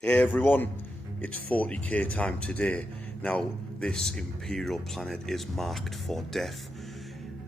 Hey everyone, it's 40k time today. Now, this Imperial planet is marked for death.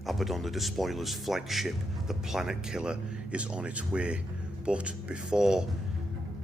Abaddon the Despoiler's flagship, the Planet Killer, is on its way. But before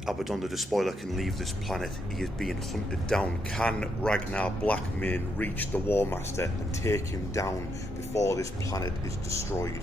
Abaddon the Despoiler can leave this planet, he is being hunted down. Can Ragnar Blackmane reach the War Master and take him down before this planet is destroyed?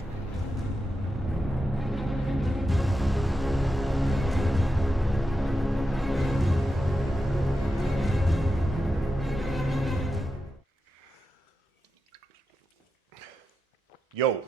Yo,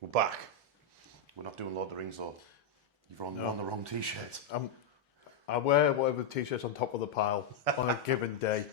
we're back. We're not doing Lord of the Rings though. You've on the wrong t-shirt. I wear whatever t-shirt's on top of the pile on a given day.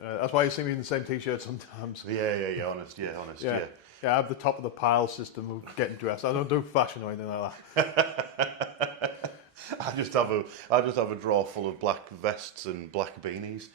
That's why you see me in the same t-shirt sometimes. Yeah, honest. Yeah, I have the top of the pile system of getting dressed. I don't do fashion or anything like that. I just have a drawer full of black vests and black beanies.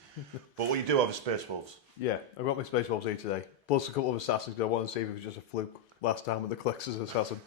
But what you do have is Space Wolves. Yeah, I got my Space Wolves here today. Plus a couple of assassins because I wanted to see if it was just a fluke last time with the Klex's assassin.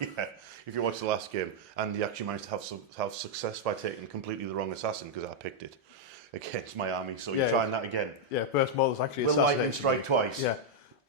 Yeah, if you watch the last game, Andy actually managed to have success by taking completely the wrong assassin because I picked it against my army. So you're trying that again. Yeah, first model's actually Will assassinated. lightning strike twice? Yeah.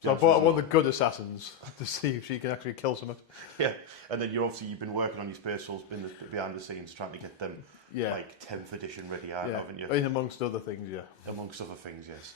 So I bought one of the good assassins to see if she can actually kill someone. Yeah, and then you've been working on your Space Wolves behind the scenes trying to get them like 10th edition ready, haven't you? In amongst other things, yeah. Amongst other things, yes.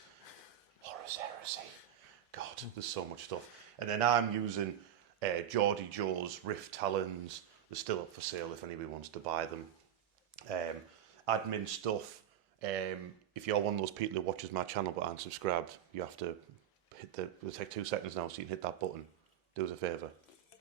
Horus Heresy. God, there's so much stuff. And then I'm using Geordie Joe's Rift Talons. They're still up for sale if anybody wants to buy them. Admin stuff. If you're one of those people who watches my channel but aren't subscribed, you have to it'll take 2 seconds now so you can hit that button. Do us a favour.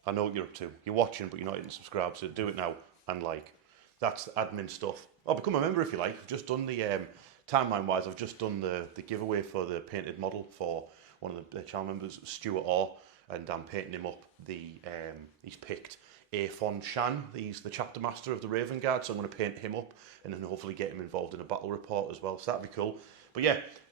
I know what you're up to. You're watching but you're not hitting subscribe, so do it now and like. That's the admin stuff. Oh, become a member if you like. I've just done the timeline wise. I've just done the giveaway for the painted model for one of the channel members, Stuart Orr, and I'm painting him up. He's picked Aphon Shan. He's the chapter master of the Raven Guard, so I'm going to paint him up and then hopefully get him involved in a battle report as well. So that'd be cool. But yeah,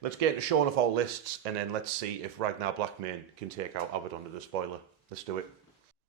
let's get into showing off our lists and then let's see if Ragnar Blackmane can take out Abaddon the Despoiler. Let's do it.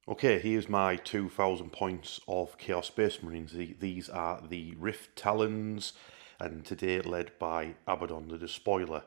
Okay, here's my 2,000 points of Chaos Space Marines. These are the Rift Talons, and today led by Abaddon the Despoiler.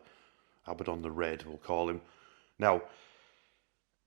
Abaddon the Red, we'll call him. Now,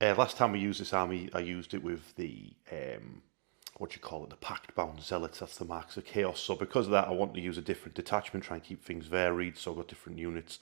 last time I used this army, I used it with the, the Pact-Bound Zealots. That's the Marks of Chaos. So because of that, I want to use a different detachment, try and keep things varied. So I've got different units,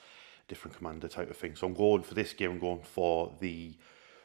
different commander type of thing. So I'm going for this game, I'm going for the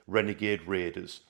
Renegade Raiders.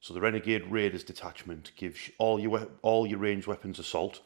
So the Renegade Raiders detachment gives all your ranged weapons assault,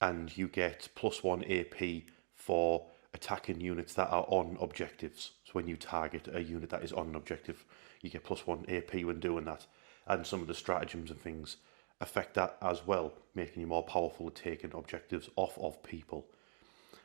and you get +1 AP for attacking units that are on objectives. So when you target a unit that is on an objective, you get +1 AP when doing that. And some of the stratagems and things affect that as well, making you more powerful at taking objectives off of people.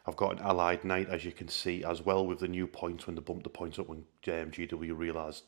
I've got an allied knight, as you can see, as well, with the new points when they bumped the points up when GW realised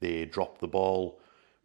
they dropped the ball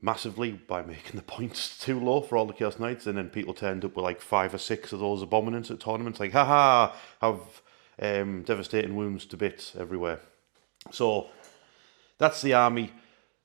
massively by making the points too low for all the Chaos Knights, and then people turned up with like 5 or 6 of those abominants at tournaments, like, haha, have devastating wounds to bits everywhere. So that's the army.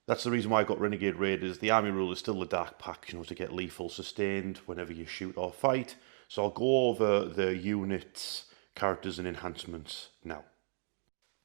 That's the reason why I got Renegade Raiders. The army rule is still the Dark Pact, to get lethal sustained whenever you shoot or fight. So I'll go over the units, characters and enhancements now.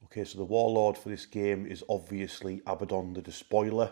Okay, so the Warlord for this game is obviously Abaddon the Despoiler,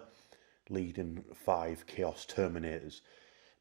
leading 5 Chaos Terminators.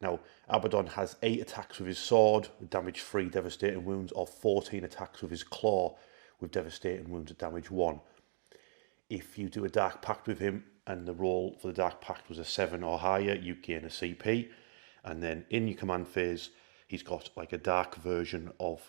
Now, Abaddon has 8 attacks with his sword, with damage 3, devastating wounds, or 14 attacks with his claw, with devastating wounds at damage 1. If you do a Dark Pact with him, and the roll for the Dark Pact was a 7 or higher, you gain a CP. And then in your command phase, he's got like a dark version of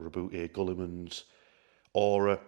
Rabute Gulliman's aura,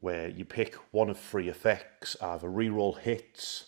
where you pick one of 3 effects, either reroll hits,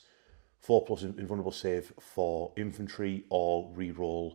4+ invulnerable save for infantry, or reroll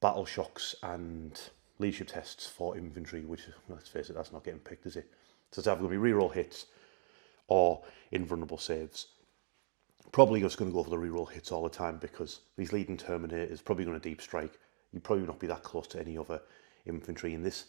battle shocks and leadership tests for infantry, which, let's face it, that's not getting picked, is it? So it's either going to be reroll hits or invulnerable saves. Probably just going to go for the reroll hits all the time because these leading Terminators probably going to deep strike. You'd probably not be that close to any other infantry, and this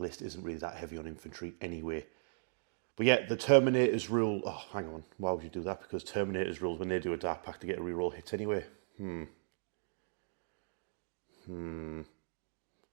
list isn't really that heavy on infantry anyway. But yeah, the Terminators rule... Oh, hang on. Why would you do that? Because Terminators rules, when they do a Dark Pact, to get a reroll hits anyway.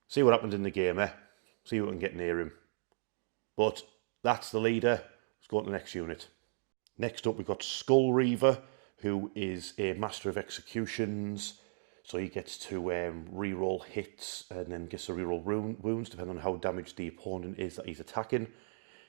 See what happens in the game, eh? See what we can get near him. But that's the leader. Let's go on to the next unit. Next up, we've got Skull Reaver, who is a master of executions. So he gets to re-roll hits and then gets to re-roll wounds, depending on how damaged the opponent is that he's attacking.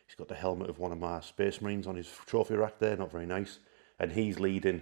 He's got the helmet of one of my Space Marines on his trophy rack there, not very nice. And he's leading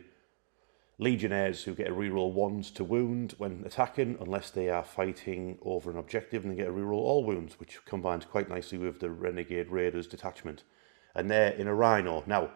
Legionnaires who get a re-roll 1s to wound when attacking, unless they are fighting over an objective, and they get a re-roll all wounds, which combines quite nicely with the Renegade Raiders detachment. And they're in a Rhino. Now,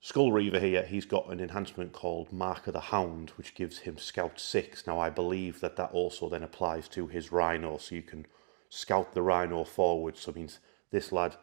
Skull Reaver here, he's got an enhancement called Mark of the Hound, which gives him Scout 6. Now, I believe that also then applies to his Rhino, so you can scout the Rhino forward. So it means this lad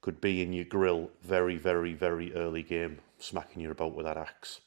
could be in your grill very, very, very early game, smacking you about with that axe.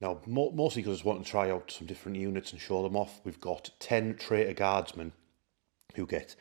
Now, mostly because I just want to try out some different units and show them off, we've got 10 Traitor Guardsmen who get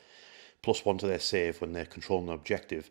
+1 to their save when they're controlling an objective,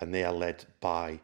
and they are led by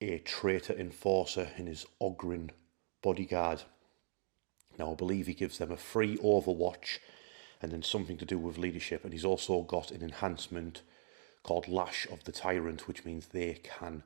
a Traitor Enforcer in his Ogren bodyguard. Now, I believe he gives them a free Overwatch and then something to do with leadership, and he's also got an enhancement called Lash of the Tyrant, which means they can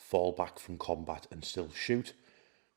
fall back from combat and still shoot,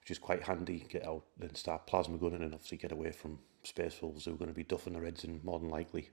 which is quite handy. Get out, then start plasma gunning, and obviously get away from Space Wolves who are going to be duffing their heads in more than likely.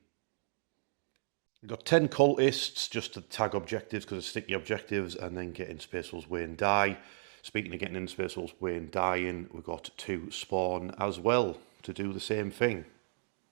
We've got 10 cultists just to tag objectives because it's sticky objectives, and then get in Space Wolves Way and die. Speaking of getting in Space Wolves Way and dying, we've got 2 spawn as well to do the same thing.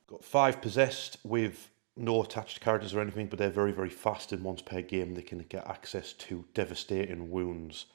Got 5 possessed with no attached characters or anything, but they're very, very fast, and once per game they can get access to devastating wounds.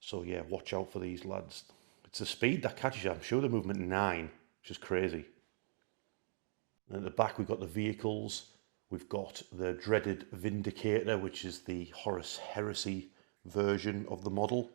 So yeah, watch out for these lads. It's the speed that catches you. I'm sure they're movement 9, which is crazy. And at the back we've got the vehicles. We've got the dreaded Vindicator, which is the Horus Heresy version of the model.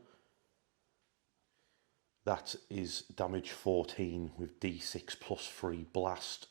That is damage 14 with D6 +3 blast.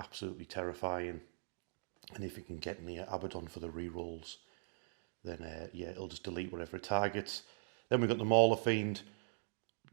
Absolutely terrifying. And if you can get near Abaddon for the rerolls, then yeah, it'll just delete whatever it targets. Then we've got the Mauler Fiend.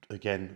Again,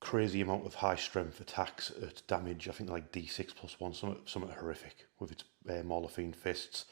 crazy amount of high strength attacks at damage. I think like D6 +1, something horrific with its Mauler Fiend fists.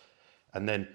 And then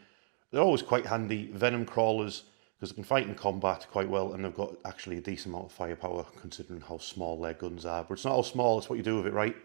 they're always quite handy Venom Crawlers, because they can fight in combat quite well, and they've got actually a decent amount of firepower considering how small their guns are. But it's not how small, it's what you do with it, right?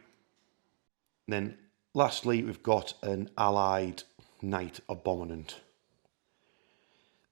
And then lastly, we've got an allied Knight Abominant.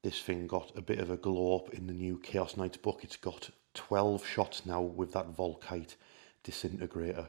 This thing got a bit of a glow up in the new Chaos Knights book. It's got 12 shots now with that Volkite disintegrator,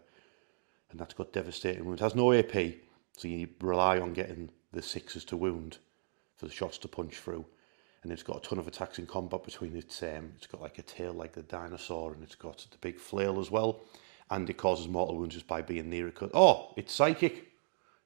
and that's got devastating wounds. It has no AP, so you rely on getting the 6s to wound for the shots to punch through. And it's got a ton of attacks in combat between its got like a tail like the dinosaur, and it's got the big flail as well, and it causes mortal wounds just by being near it. Oh, it's psychic.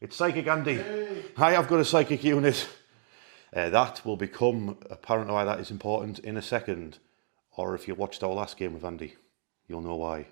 It's psychic, Andy. Hey. Hi, I've got a psychic unit. That will become apparent why that is important in a second. Or if you watched our last game with Andy, you'll know why.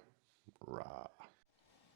Rah.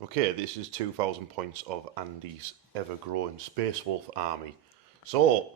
Okay, this is 2,000 points of Andy's ever-growing Space Wolf army. So,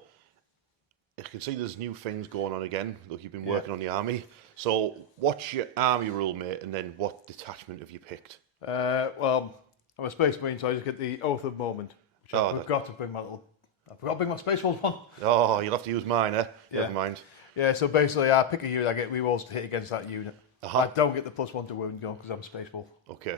you can see there's new things going on again. Look, you've been working on the army. So, what's your army rule, mate? And then what detachment have you picked? Well, I'm a Space Marine, so I just get the Oath of Moment. Which I've got to bring my little... I forgot to bring my Space Wolf one. Oh, you'll have to use mine, eh? Yeah. Never mind. Yeah, so basically I pick a unit, I get rerolls to hit against that unit. I don't get the +1 to wound because I'm a Space Wolf. Okay.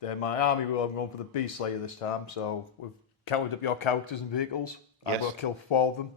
Then my army rule, I'm going for the Beast Slayer this time, so we've counted up your characters and vehicles. I've got to kill 4 of them.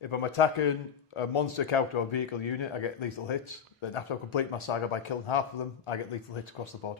If I'm attacking a monster character or vehicle unit, I get lethal hits. Then after I complete my saga by killing half of them, I get lethal hits across the board.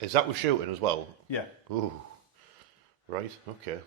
Is that with shooting as well? Yeah. Ooh. Right, okay.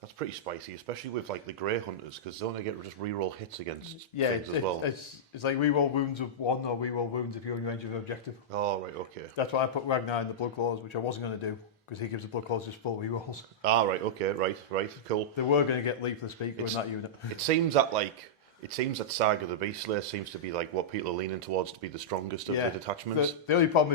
That's pretty spicy, especially with like the Grey Hunters, because they only get just reroll hits against things as well. It's like reroll wounds of 1 or reroll wounds if you're in range of an objective. Oh, right, okay. That's why I put Ragnar in the Blood Claws, which I wasn't going to do, because he gives the Blood Claws just full rerolls. Ah, right, okay, right, cool. They were going to get Leaf the Speaker in that unit. It seems that Saga the Beast Slayer seems to be like what people are leaning towards to be the strongest of the detachments. The only problem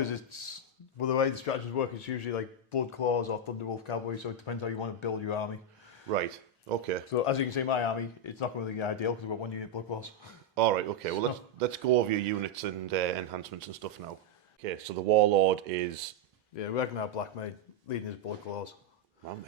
is it's, well, the way the strategies work, it's usually like Blood Claws or Thunderwolf Cavalry, so it depends how you want to build your army. Right, okay. So as you can see, my army, it's not going to be ideal because we've got 1 unit Blood Claws. All right, okay. Well, let's go over your units and enhancements and stuff now. Okay, so the Warlord is Yeah, Ragnar Blackmane, leading his Blood Claws. Mammy.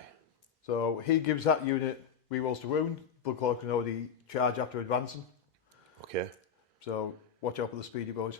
So he gives that unit rerolls to wound. Blood Claw can already charge after advancing. Okay. So watch out for the speedy boys.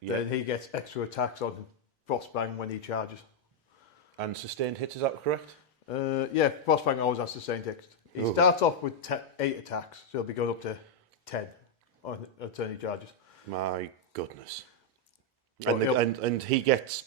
Yeah. Then he gets extra attacks on Frostbang when he charges. And sustained hits, is that correct? Yeah, Frostbang always has sustained hits. He starts off with 8 attacks, so he'll be going up to 10 on a turn he charges. My goodness. But And he gets...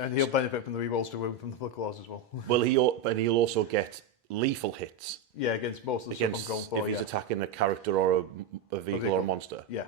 And he'll benefit from the rerolls to wound from the Blood Claws as well. Well, he'll also get lethal hits. Yeah, against most of the stuff I'm going for. If he's attacking a character or a vehicle or a monster. Yeah.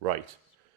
Right.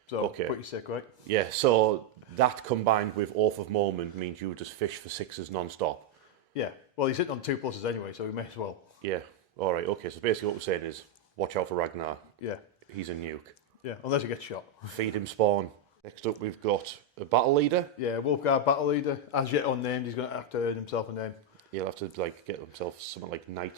So, pretty sick, right? Yeah, so that combined with Oath of Moment means you would just fish for 6s non-stop. Yeah. Well, he's hitting on 2 pluses anyway, so he may as well. Yeah. All right, okay. So basically what we're saying is, watch out for Ragnar. Yeah. He's a nuke. Yeah, unless he gets shot. Feed him spawn. Next up, we've got a battle leader. Yeah, Wolfguard battle leader. As yet unnamed, he's going to have to earn himself a name. He'll have to get himself something like Night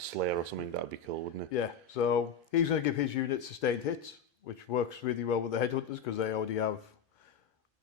Slayer or something. That'd be cool, wouldn't it? Yeah, so he's going to give his unit sustained hits, which works really well with the Headhunters because they already have...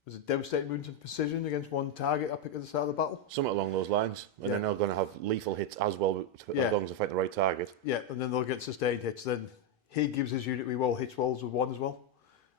There's a devastating wounds and precision against one target I pick at the start of the battle. Something along those lines. And then they're going to have lethal hits as well, as long as they fight the right target. Yeah, and then they'll get sustained hits. Then he gives his unit reroll hits rolls with 1 as well.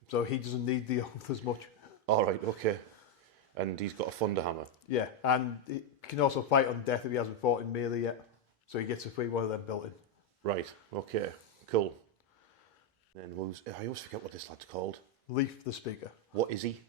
So he doesn't need the oath as much. All right, okay. And he's got a Thunderhammer. Yeah, and he can also fight on death if he hasn't fought in melee yet. So he gets a free one of them built in. Right, okay, cool. Then I always forget what this lad's called. Leaf the Speaker. What is he?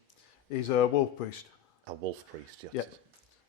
He's a wolf priest. A wolf priest, yes. Yeah.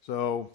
So,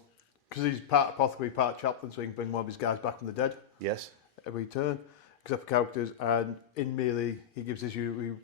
because he's part apothecary, part chaplain, so he can bring one of his guys back from the dead. Yes. Every turn, except for characters. And in melee, he gives his unit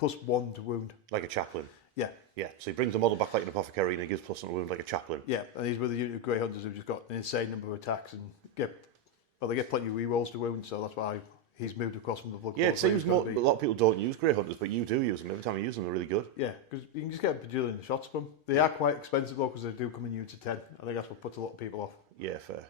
+1 to wound. Like a chaplain. Yeah. Yeah, so he brings the model back like an apothecary and he gives +1 to wound like a chaplain. Yeah, and he's with a unit of Grey Hunters who've just got an insane number of attacks and they get plenty of rerolls to wound, so that's why he's moved across from the Blood Claw. Yeah, it seems a lot of people don't use Grey Hunters, but you do use them. Every time you use them, they're really good. Yeah, because you can just get a bajillion shots from them. They are quite expensive though, because they do come in units of 10. I think that's what puts a lot of people off. Yeah, fair.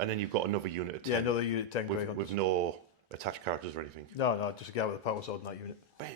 And then you've got another unit of 10. Yeah, another unit of 10 Grey Hunters. With no attached characters or anything. No, just a guy with a power sword in that unit. Bam.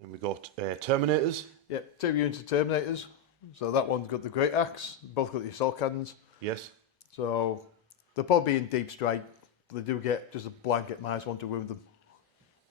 And we've got Terminators. Yeah, 2 units of Terminators. So that one's got the Great Axe, both got the assault cannons. Yes. So they'll probably be in deep strike. They do get just a blanket -1 to wound them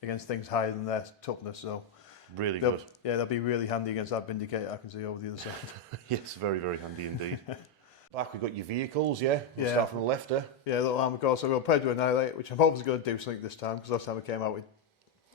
against things higher than their toughness. So really good. Yeah, they'll be really handy against that Vindicator I can see over the other side. Yes, very, very handy indeed. Back, we've got your vehicles, yeah? We'll Yeah. start from the left there. Yeah, little armor core. So we've got Predator Annihilate, which I'm obviously going to do something this time, because last time it came out,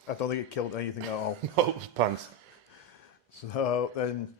I don't think it killed anything at all. No, it was pants. So then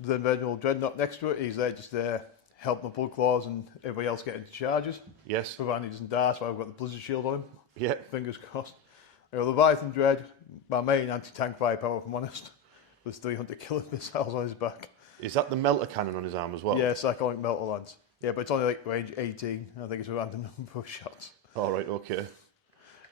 Venerable Dreadnought next to it, he's there just there helping the Blood Claws and everybody else get into charges. Yes. Providing he doesn't die, that's why we've got the Blizzard Shield on him. Yeah. Fingers crossed. I got Leviathan Dread, my main anti-tank firepower, if I'm honest, with 300 killer missiles on his back. Is that the melter cannon on his arm as well? Yeah, Cyclonic Melter Lance. Yeah, but it's only like range 18. I think it's a random number of shots. All right, okay.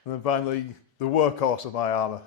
And then finally, the workhorse of my armour,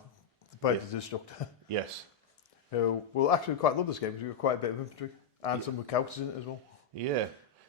the Predator Destructor. Yes. Who will actually quite love this game because we've got quite a bit of infantry and some with counters in it as well. Yeah.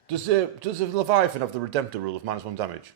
Does the Leviathan have the Redemptor rule of -1 damage?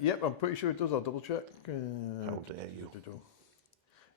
Yep, I'm pretty sure it does. I'll double check. How dare you?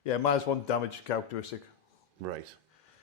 Yeah, -1 damage characteristic. Right.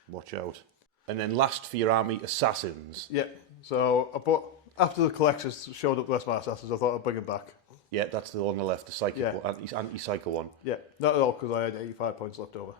Watch out. And then last for your army, Assassins. Yep. So after the collectors showed up the rest of my assassins, I thought I'd bring them back. Yeah, that's the one on the left, the psychic one, anti-psycho one. Yeah, not at all because I had 85 points left over.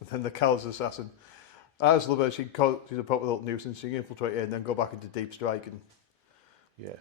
And then the Callous Assassin. I just love her. She's a proper little nuisance. She can infiltrate in and then go back into deep strike and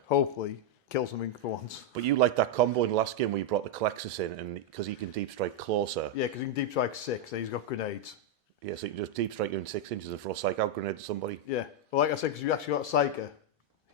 hopefully kill something for once. But you liked that combo in the last game where you brought the Colexus in, and because he can deep strike closer. Yeah, because he can deep strike 6 and he's got grenades. Yeah, so you can just deep strike in 6 inches and throw a psych out grenade to somebody. Yeah, well, like I said, because you actually got a Psyker,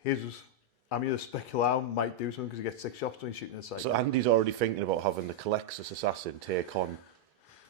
his Amulet Specular might do something because he gets 6 shots when he's shooting a Psyker. So Andy's already thinking about having the Colexus Assassin take on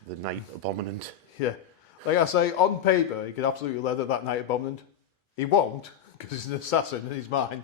the Knight Abominant. Yeah. Like I say, on paper, he could absolutely leather that Knight Abominant. He won't, because he's an assassin and he's mine.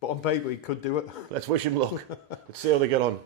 But on paper, he could do it. Let's wish him luck. Let's see how they get on.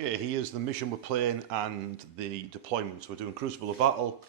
Okay, here's the mission we're playing and the deployments. We're doing Crucible of Battle.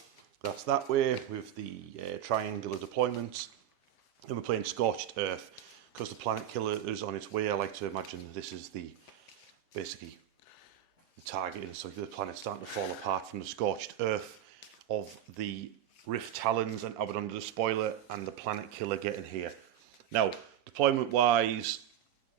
That's that way with the triangular deployments. And we're playing Scorched Earth. Because the Planet Killer is on its way, I like to imagine this is basically the target. And so the planet's starting to fall apart from the Scorched Earth of the Rift Talons and Abaddon the Despoiler and the Planet Killer getting here. Now, deployment-wise,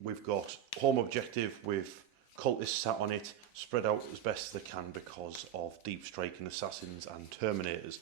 we've got home objective with cultists sat on it, spread out as best they can because of deep striking assassins and terminators.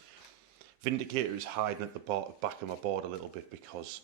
Vindicator is hiding at the back of my board a little bit because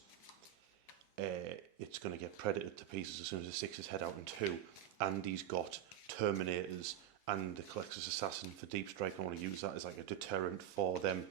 it's going to get predated to pieces as soon as the sixes head out in two. Andy's got terminators and the Collector's Assassin for deep strike. I want to use that as like a deterrent for them.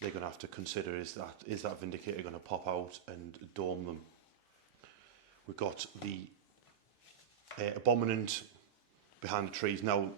They're going to have to consider, is that Vindicator going to pop out and dome them? We've got the Abominant behind the trees. Now,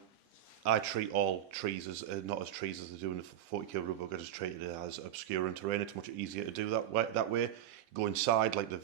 I treat all trees as not as trees as they do in the 40k rulebook. I just treat it as obscure terrain. It's much easier to do that way. You go inside like the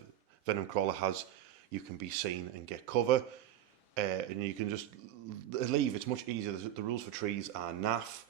Venom Crawler has. You can be seen and get cover, and you can just leave. It's much easier. The rules for trees are naff.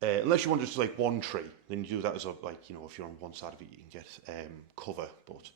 Unless you want just like one tree, then you do that as a, like, you know, if you're on one side of it, you can get cover. But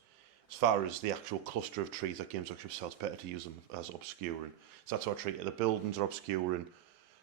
as far as the actual cluster of trees, that games actually sells better to use them as obscuring. So that's how I treat it. The buildings are obscuring.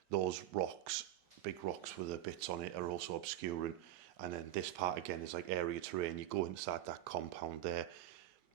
Those rocks, big rocks with the bits on it, are also obscuring. And then this part again is like area terrain. You go inside that compound there,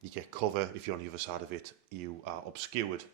you get cover. If you're on the other side of it, you are obscured.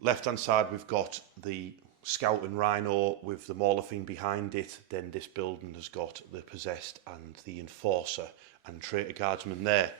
Left hand side, we've got the Scout and Rhino with the Mauler Fiend behind it. Then this building has got the Possessed and the Enforcer and Traitor Guardsman there.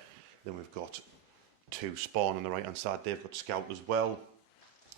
Then we've got two Spawn on the right hand side. They've got Scout as well.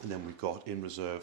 And then we've got in reserve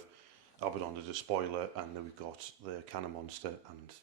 Abaddon the Despoiler, and then we've got the Cannon Monster and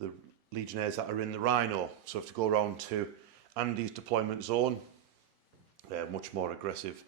the Legionnaires that are in the Rhino. So if to go around to Andy's deployment zone, much more aggressive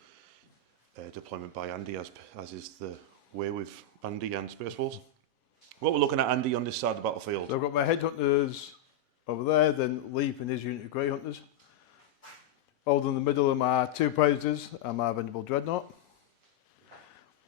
deployment by Andy, as is the way with Andy and Space Wolves. What we're looking at, Andy, on this side of the battlefield. So I've got my Headhunters over there, then Leap and his unit of Grey Hunters. Over in the middle are my two Predators and my Venerable Dreadnought.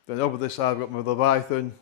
Then over this side I've got my Leviathan,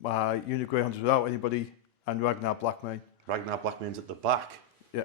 my unit of Grey Hunters without anybody, and Ragnar Blackmane. Ragnar Blackmane's at the back. Yeah.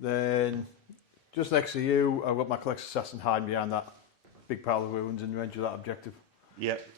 Then just next to you I've got my Collector's Assassin hiding behind that big pile of ruins in range of that objective. Yep.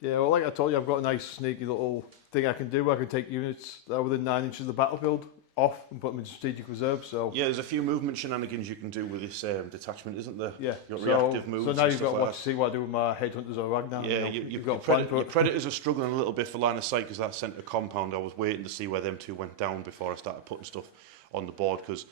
Yeah, well, like I told you, I've got a nice sneaky little thing I can do. I can take units that are within 9 inches of the battlefield off and put them in strategic reserve. So yeah, there's a few movement shenanigans you can do with this detachment, isn't there? Yeah. You've got reactive moves. So now you've got like to see what I do with my Headhunters or Ragnar. Yeah, you've got your Predators are struggling a little bit for line of sight because that centre compound. I was waiting to see where them two went down before I started putting stuff on the board because,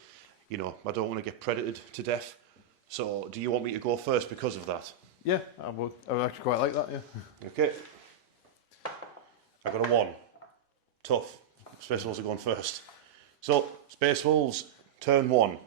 you know, I don't want to get predated to death. So do you want me to go first because of that? Yeah, I would actually quite like that, yeah. Okay. I got a 1. Tough. Space Wolves are going first. So, Space Wolves, turn 1.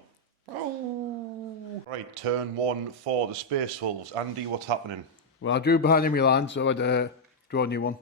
Oh. Right, turn 1 for the Space Wolves. Andy, what's happening? Well, I drew behind enemy line, so I'd draw a new one.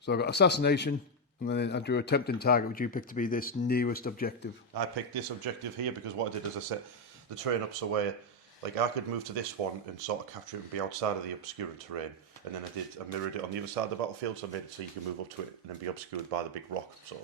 So I got Assassination, and then I drew a Tempting Target, which you picked to be this nearest objective. I picked this objective here because what I did is I set the terrain up so where, like, I could move to this one and sort of capture it and be outside of the obscuring terrain. And then I mirrored it on the other side of the battlefield, so I made it so you can move up to it and then be obscured by the big rock. So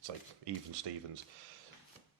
it's like even Stevens.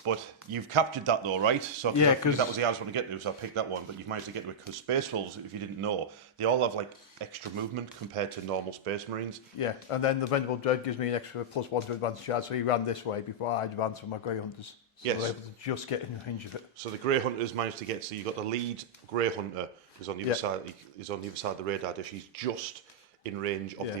But you've captured that though, right? So yeah, because that was the I was want to get to, so I picked that one. But you've managed to get to it because Space Wolves, if you didn't know, they all have like extra movement compared to normal Space Marines. Yeah, and then the Venerable Dread gives me an extra +1 to advance charge, so he ran this way before I advanced with my Grey Hunters. So yes. I was able to just get in range of it. So the Grey Hunters managed to get. So you got the lead Grey Hunter who's on the other side. He's on the other side of the radar dish. He's just in range of the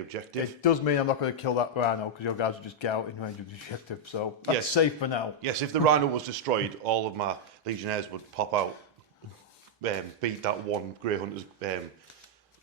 objective. It does mean I'm not going to kill that Rhino because your guys will just get out in range of the objective. So that's safe for now. Yes, if the Rhino was destroyed, all of my Legionnaires would pop out, beat that one Grey Hunter's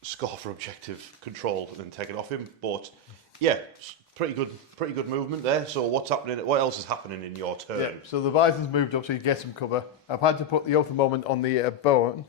score for objective control, and then take it off him. But yeah, pretty good movement there. So what's happening? What else is happening in your turn? Yeah, so the Bison's moved up, so you get some cover. I've had to put the Oath of Moment on the bow.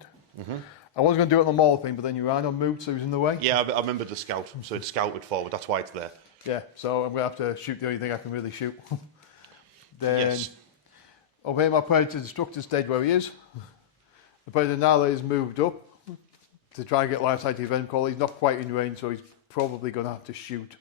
I was going to do it on the Mauler thing, but then your Rhino moved, so he was in the way. Yeah, I remember the Scout, so it's scouted forward. That's why it's there. Yeah, so I'm going to have to shoot the only thing I can really shoot. Then over here, my Predator Destructor stayed where he is. The Predator Nala is moved up to try and get line of sight to the Venom Crawler. He's not quite in range, so he's probably going to have to shoot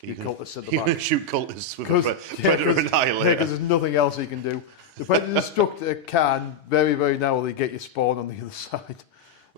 the cultists at the back. You're going to shoot cultists with a Predator Annihilator. Yeah, because there's nothing else he can do. The Predator Destructor can very, very narrowly get your spawn on the other side.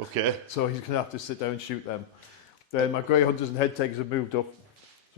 Okay. So he's going to have to sit down and shoot them. Then my Grey Hunters and Head Takers have moved up.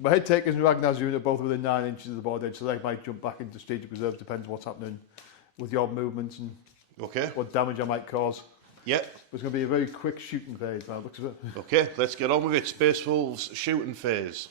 So my head takers and Ragnar's unit are both within 9 inches of the board edge, so they might jump back into strategic reserve, depends what's happening with your movements and what damage I might cause. Yep. But it's going to be a very quick shooting phase now, looks of it. Okay, let's get on with it. Space Wolves shooting phase.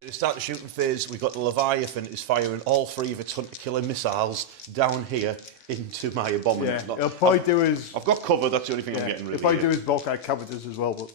At the start of the shooting phase, we've got the Leviathan is firing all 3 of its hunter-killer missiles down here into my abominant. Yeah, he'll probably do his... I've got cover, that's the only thing I'm getting really. He'll probably do his Volkite Cabbages as well, but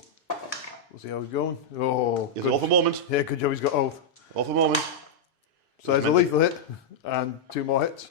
we'll see how he's going. Oh, is it off a moment? Yeah, good job, he's got oath. Off a moment. So there's a lethal hit, and 2 more hits.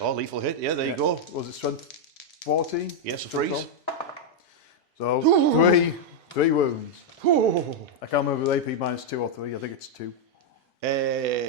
Oh, lethal hit, yeah, there you go. Was it strength 14? Yes, a freeze. So 3 wounds. I can't remember if AP -2 or 3, I think it's 2.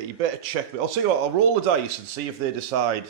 You better check. I'll see what. I'll roll the dice and see if they decide.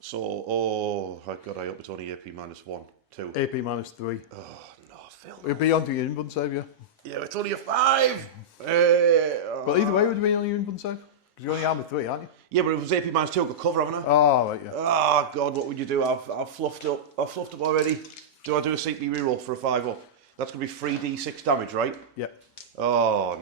So, oh, God, I hope it's only AP -1, 2. AP -3. Oh, no, Phil. It'd be onto your invuln save, yeah. Yeah, it's only a 5. Well, either way, it would be on your invuln save. Because you're only armor 3, aren't you? Yeah, but it was AP -2, I've got cover, haven't I? Oh, right, yeah. Oh, God, what would you do? I've fluffed up. I've fluffed up already. Do I do a CP reroll for a 5 up? That's going to be 3d6 damage, right? Yeah. Oh,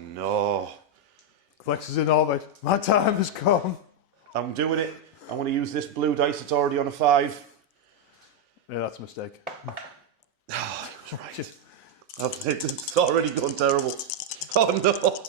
no. Flex is in orbit. My time has come. I'm doing it. I'm going to use this blue dice that's already on a 5. Yeah, that's a mistake. Oh, he was right. It's already gone terrible. Oh, no.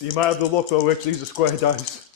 You might have the luck, though, Rick. These are square dice.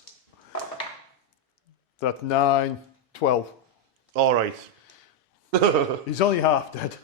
That's 9, 12. All right. He's only half dead.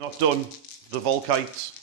Not done. The Volkites.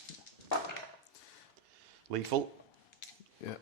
Lethal. Yeah.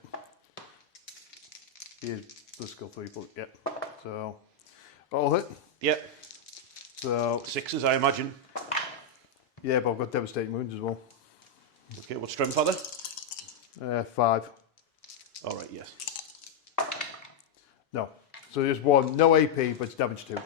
He is the skill 3, but yeah. So, all hit. Yeah. So 6s, I imagine. Yeah, but I've got devastating wounds as well. Okay, what strength are they? 5. All right, yes. No. So there's 1. No AP, but it's damage 2.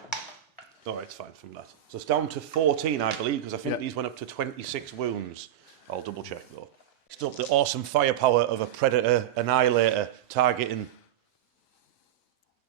All right, it's fine from that. So it's down to 14, I believe, because I think these went up to 26 wounds. I'll double check, though. Next up, the awesome firepower of a Predator Annihilator targeting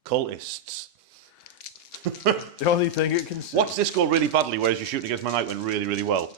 cultists. The only thing it can see. Watch this go really badly, whereas you're shooting against my knight went really, really well.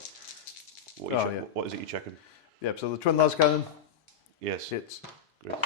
What is it you're checking? Yep, so the twin las cannon. Yes. Hits. Great.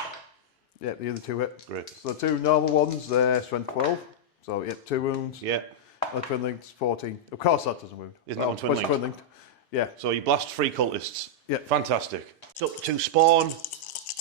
Yeah, the other 2 hit. Great. So the 2 normal ones, they're strength 12. So, yep, 2 wounds. Yeah. And the twin link's 14. Of course that doesn't wound. Isn't that one twin linked? Twin linked. Yeah. So you blast 3 cultists. Yeah. Fantastic. It's up to spawn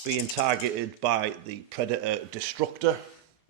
being targeted by the Predator Destructor.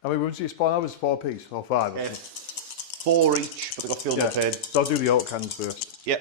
How many wounds do you spawn? I was 4 piece or 5. 4 each, but they've got filled up head. So I'll do the auto cannons first. Yep.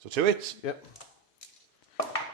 So 2 hits. Yep.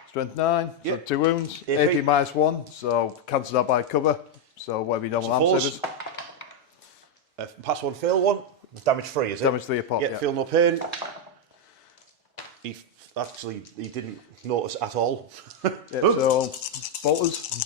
Strength 9. Yep. So 2 wounds. AP. AP -1. So cancel that by cover. So whatever your normal arm savers. Pass 1, fail 1. Damage 3, is it? Damage 3 a pop. Yeah, feel no pain. He didn't notice at all. Yeah, so bolters.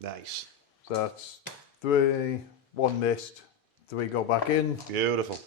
Nice. So that's 3, 1 missed, 3 go back in. Beautiful.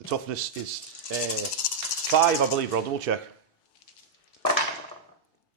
The toughness is 5, I believe. I'll double check.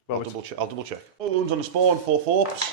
I'll double check. 4 wounds on the spawn, 4 forks.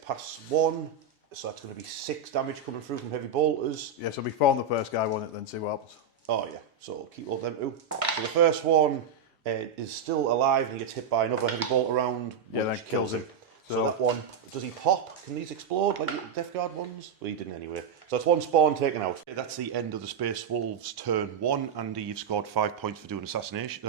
Pass 1. So that's going to be 6 damage coming through from heavy bolters. Yeah, so we spawn the first guy on it, then see what happens. Oh yeah, so keep all them too. So the first one is still alive and he gets hit by another heavy bolt around, which that kills him. So that one, does he pop? Can these explode like the Death Guard ones? Well, he didn't anyway. So that's 1 spawn taken out. That's the end of the Space Wolves turn 1. Andy, you've scored 5 points for doing assassination.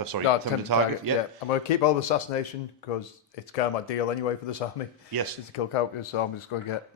Attempted target. Yeah. I'm going to keep all the assassination because it's kind of my deal anyway for this army. Yes. It's to kill characters, so I'm just going to get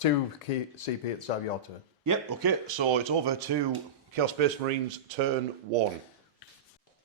2 key CP at the start of your turn. Yep, okay, so it's over to Chaos Space Marines turn 1.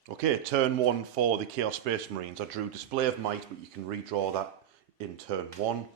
Okay, turn 1 for the Chaos Space Marines. I drew Display of Might, but you can redraw that in turn 1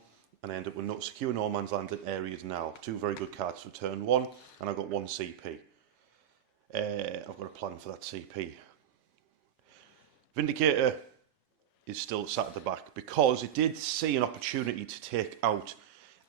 and I end up with secure no man's land in areas now. 2 very good cards for turn 1 and I've got 1 CP. I've got a plan for that CP. Vindicator is still sat at the back because it did see an opportunity to take out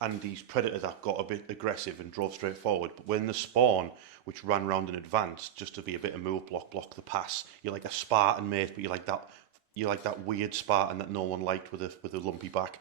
Andy's Predator that got a bit aggressive and drove straight forward. But when the spawn, which ran round in advance just to be a bit of move block the pass, you're like a Spartan mate, but you're like that weird Spartan that no one liked with a lumpy back.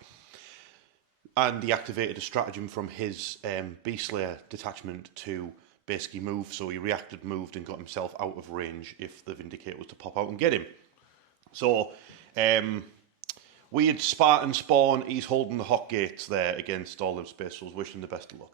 And he activated a stratagem from his Beastslayer detachment to basically move, so he reacted, moved, and got himself out of range if the Vindicator was to pop out and get him. So, we had Spartan spawn. He's holding the hot gates there against all them Space Wolves, wishing the best of luck.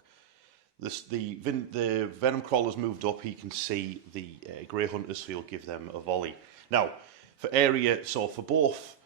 The Venom Crawler's moved up. He can see the Grey Hunters, so he'll give them a volley. Now, for both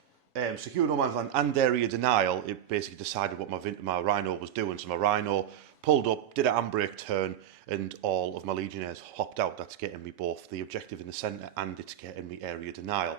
Secure No Man's Land and Area Denial, it basically decided what my Rhino was doing. So my Rhino pulled up, did an handbrake turn, and all of my Legionnaires hopped out. That's getting me both the objective in the centre and it's getting me Area Denial.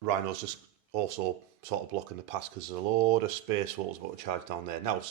Rhino's just also sort of blocking the pass because there's a load of Space Wolves about to charge down there. Now,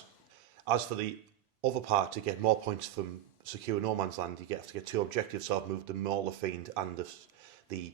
as for the other part, to get more points from Secure No Man's Land, you have to get 2 objectives, so I've moved the Mauler Fiend and the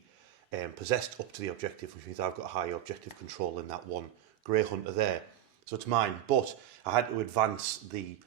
Possessed up to the objective, which means I've got a higher objective control in that one Grey Hunter there. So it's mine, but I had to advance the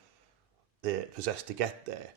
Possessed to get there.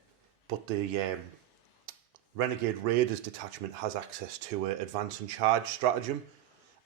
But the Renegade Raiders detachment has access to an advance and charge stratagem,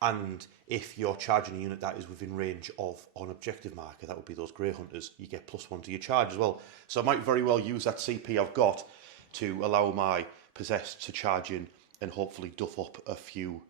and if you're charging a unit that is within range of an objective marker, that would be those Grey Hunters, you get +1 to your charge as well. So I might very well use that CP I've got to allow my Possessed to charge in and hopefully duff up a few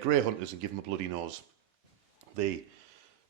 Grey Hunters and give them a bloody nose. The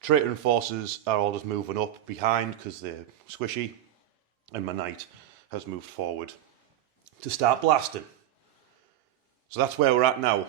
Traitor Enforcers are all just moving up behind because they're squishy, and my Knight has moved forward to start blasting. So that's where we're at now.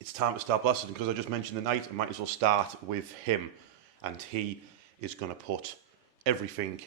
It's time to start blasting. Because I just mentioned the Knight, I might as well start with him. And he is going to put everything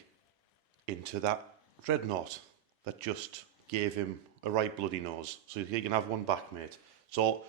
into that Dreadnought that just gave him a right bloody nose. So he can have one back, mate. So,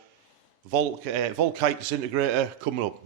Volkite Disintegrator coming up.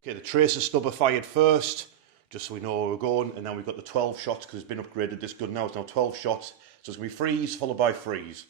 Okay, the Tracer Stubber fired first, just so we know where we're going. And then we've got the 12 shots, because it's been upgraded this good now. It's now 12 shots. So it's going to be freeze, followed by freeze.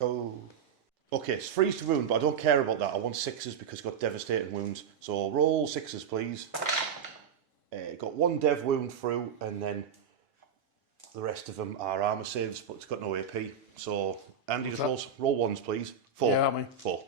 Oh. Okay, it's freeze to wound, but I don't care about that. I want 6s because it's got devastating wounds. So roll 6s, please. Got 1 dev wound through, and then the rest of them are armour saves, but it's got no AP. So Andy just roll 1s, please. 4. Yeah, me. 4.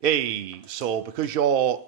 Hey, so because you're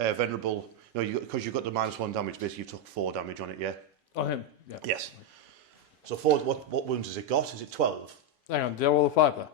venerable, because you've got the -1 damage, basically you took 4 damage on it, yeah? On him, yeah. Yes. So 4, what wounds has it got? Is it 12? Hang on, do you roll a 5 there?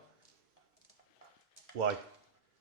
Why?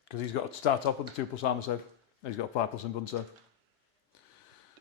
Because he's got to start off with the 2+ armour save. And he's got a 5+ inbund save.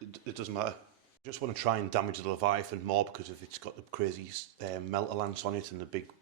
It doesn't matter. I just want to try and damage the Leviathan more because if it's got the crazy Melter Lance on it and the big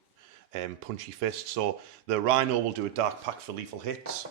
punchy fist. So the Rhino will do a Dark Pact for lethal hits,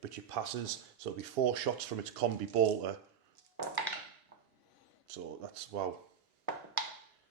which it passes. So it'll be 4 shots from its combi bolter. So that's, wow,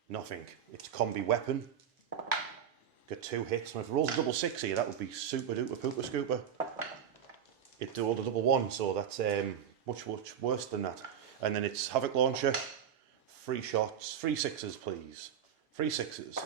nothing. It's combi weapon. Got 2 hits. And if it rolls a double 6 here, that would be super duper pooper scooper. It do all the double 1, so that's much worse than that. And then it's Havoc Launcher, 3 shots, 3 6s, please. 3 6s.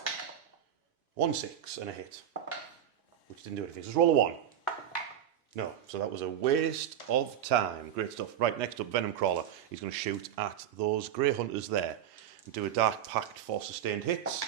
1 6 and a hit, which didn't do anything. So just roll a 1. No, so that was a waste of time. Great stuff. Right, next up, Venom Crawler. He's going to shoot at those Grey Hunters there and do a Dark Pact for sustained hits.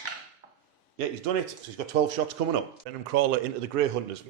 Yeah, he's done it. So he's got 12 shots coming up. Venom Crawler into the Grey Hunters.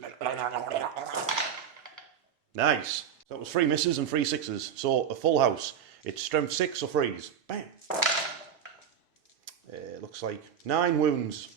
Nice. That was 3 misses and 3 6s. So a full house. It's strength 6 or freeze. Bang. Looks like 9 wounds.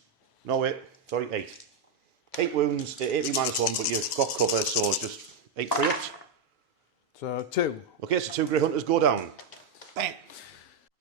No, wait. Sorry, 8. 8 wounds. 80 -1, but you've got cover, so just 8 free ups. So 2. Okay, so 2 Grey Hunters go down. Bang.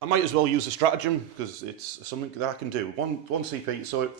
I might as well use the stratagem because it's something that I can do. One CP, so it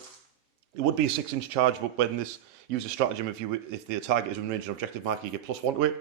would be a 6-inch charge, but when this uses stratagem, if the target is in range of an objective marker, you get +1 to it.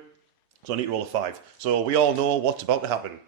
So I need to roll a 5. So we all know what's about to happen.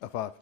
A 5.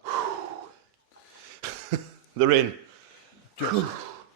They're in.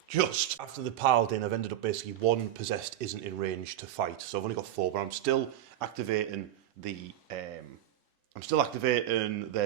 Just. After the piled in, I've ended up basically 1 Possessed isn't in range to fight. So I've only got 4, but I'm still activating their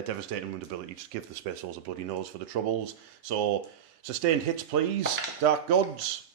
devastating wound ability. Just give the Space Wolves a bloody nose for the troubles. So sustained hits, please, Dark Gods.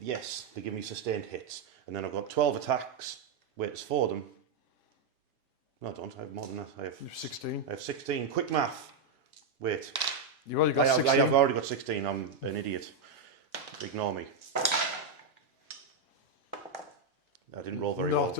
Yes, they give me sustained hits. And then I've got 12 attacks. Wait, it's 4 of them. No, I don't. I have more than that. I have 16. I have 16. Quick math. Wait. You've already got 16. I have already got 16. I'm an idiot. Ignore me. I didn't roll very well.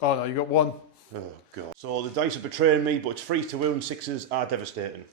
Oh no, you got 1. Oh, God. So the dice are betraying me, but it's 3 to wound. 6s are devastating.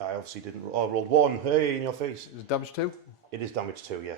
I obviously didn't... I rolled 1. Hey, in your face. Is it damage 2? It is damage 2, yeah.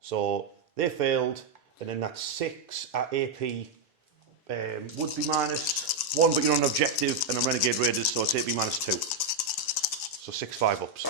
So they failed, and then that's 6 at AP. Would be minus 1, but you're on an objective, and I'm Renegade Raiders, so it's AP minus 2. So 6 5-ups.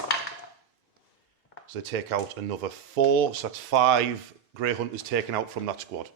So they take out another 4, so that's 5 Grey Hunters taken out from that squad.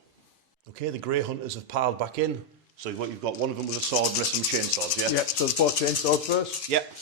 Okay, the Grey Hunters have piled back in. So what you've got, one of them with a sword and the rest of them chainswords, yeah? Yep, so the 4 chainswords first. Yep.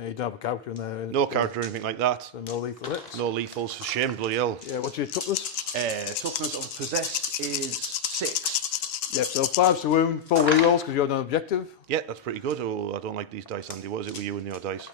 You don't have a character in there. No character or anything like that. So no lethal hits. No lethals for shame, bloody hell. Yeah, what's your toughness? Toughness of possessed is 6. Yep, so 5 to wound, full rerolls because you're on an objective. Yeah, that's pretty good. Oh, I don't like these dice, Andy. What is it with you and your dice?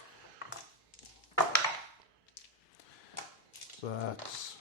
So that's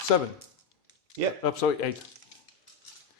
7. Yep. Oh, sorry, 8.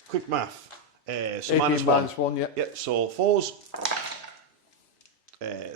Quick math. So 18 minus minus 1, yeah. Yep, so 4s.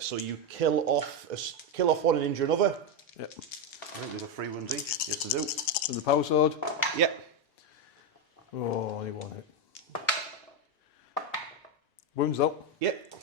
So you kill off one and injure another. Yep. I think there's a 3 wounds each. Yes, they do. And the power sword. Yep. Oh, only 1 hit. Wounds up. Yep.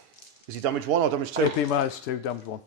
Is he damage 1 or damage 2? AP minus 2, damage 1.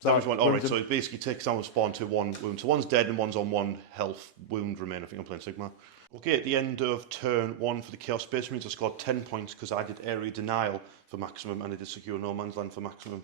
Damage 1. Alright, so it basically takes down a spawn to 1 wound. So one's dead and one's on 1 health. Wound remain. I think I'm playing Sigma. Okay, at the end of turn 1 for the Chaos Space Marines, I scored 10 points because I did Area Denial for maximum and I did Secure No Man's Land for maximum.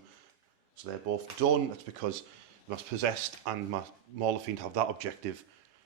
So they're both done. That's because my Possessed and my Mauler Fiend have that objective.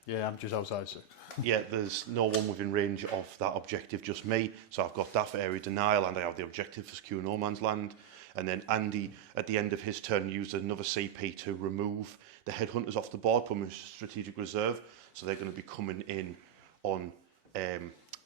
Yeah, I'm just outside 6. Yeah, there's no one within range of that objective, just me. So I've got that for Area Denial and I have the objective for Secure No Man's Land. And then Andy, at the end of his turn, used another CP to remove the Headhunters off the board, put them in strategic reserve. So they're going to be coming in on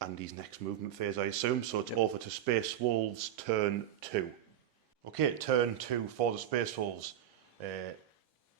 Andy's next movement phase, I assume. So it's over to Space Wolves, turn 2. Okay, turn 2 for the Space Wolves.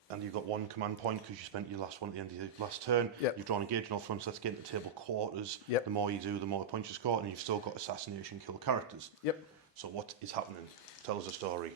And you've got 1 command point because you spent your last one at the end of your last turn. Yep. You've drawn engage on all fronts, let's get into table quarters. Yep. The more you do, the more points you score, and you've still got assassination, kill characters. Yep. So what is happening? Tell us a story.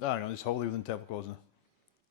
No, hang on, it's wholly within table quarters now.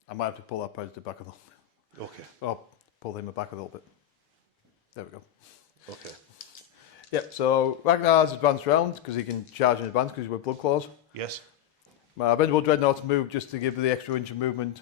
I might have to pull that predator back a little bit. Okay. Or pull him back a little bit. There we go. Okay. Yep, so Ragnar's advanced round because he can charge in advance because he's with Blood Claws. Yes. My Bendable Dreadnoughts move just to give the extra inch of movement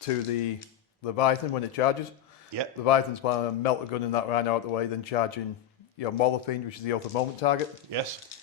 to the Leviathan when it charges. Yep. Leviathan's planning on melt a gun in that Rhino out the way, then charging your Mauler Fiend, which is the Oath of Moment target. Yes.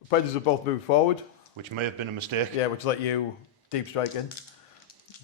The Predators have both moved forward. Which may have been a mistake. Yeah, which let you deep strike in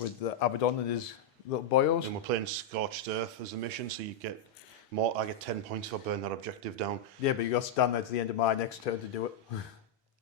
with Abaddon and his little boyos. And we're playing Scorched Earth as a mission, so you get more. I get 10 points for burning that objective down. Yeah, but you got to stand there to the end of my next turn to do it.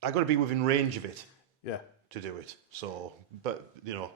I got to be within range of it. Yeah. To do it. So, but you know,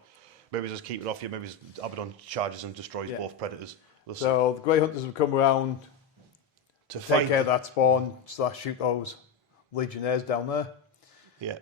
maybe just keep it off you. Maybe Abaddon charges and destroys both predators. We'll so the Grey Hunters have come around to take care of that spawn / shoot those Legionnaires down there. Yeah.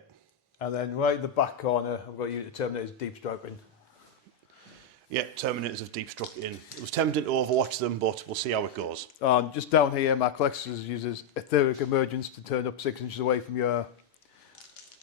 And then right in the back corner, I've got you to Terminators deep striking. Yeah, Terminators have deep struck in. It was tempting to overwatch them, but we'll see how it goes. Just down here, my Collectors uses Etheric Emergence to turn up 6 inches away from your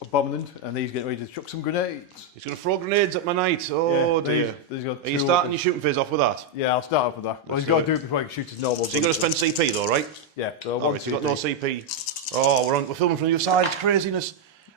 Abominant, and he's getting ready to chuck some grenades. He's going to throw grenades at my knight. Oh dear. Are you starting your shooting phase off with that? Yeah, I'll start off with that. Well, he's got to do it before he can shoot his normal. So you've got to spend CP though, right? Yeah. So he's got no CP. Oh, we're filming from the other side. It's craziness.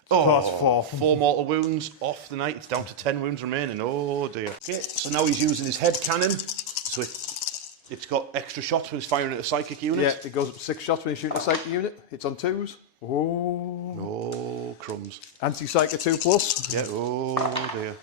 Oh, 4 mortal wounds off the knight. It's down to 10 wounds remaining. Oh dear. Okay, so now he's using his head cannon. So it's got extra shots when he's firing at a psychic unit. Yeah, it goes up 6 shots when he's shooting a psychic unit. It's on 2s. Oh. Oh, crumbs. Anti-Psyker 2+. Yeah, oh dear.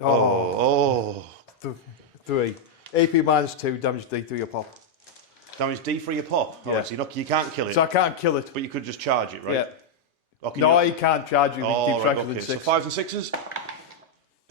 Oh. 3. AP minus 2, damage D3 your pop. Damage D for your pop? Yeah. Alright, so you can't kill it. So I can't kill it. But you could just charge it, right? Yeah. Okay, no, he can't charge you. Oh, Deep right, strike okay. within 6. So 5s and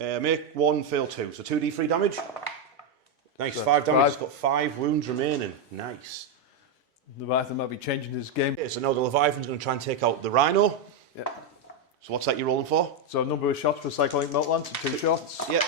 6s. Make 1, fail 2. So 2d3 damage. Nice, So 5 damage. 5. It's got 5 wounds remaining. Nice. The Leviathan might be changing his game. Okay, so now the Leviathan's going to try and take out the Rhino. Yeah. So what's that you're rolling for? So number of shots for Cyclonic Melt Lance, 2 shots. Yeah.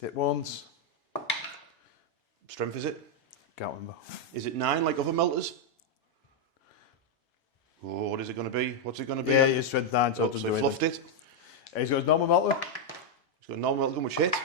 Hit once. Strength is it? Can't remember. Is it 9 like other melters? Oh, what is it going to be? What's it going to be? Yeah, he's strength 9, so it doesn't so do he fluffed anything. it. He's got his normal melter. He's got a normal melter gun which hit.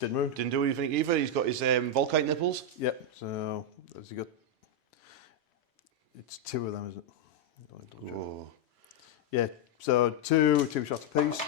Didn't move. Didn't do anything either. He's got his Volkite nipples. Yep, so has he got... It's 2 of them, isn't it? Oh. Yeah, so two shots apiece.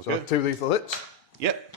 Okay. So 2 lethal hits. Yep.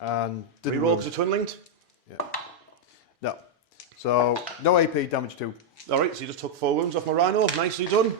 And didn't Reroll move. because twin linked. Yeah. No. So no AP, damage 2. All right, so you just took 4 wounds off my Rhino. Nicely done.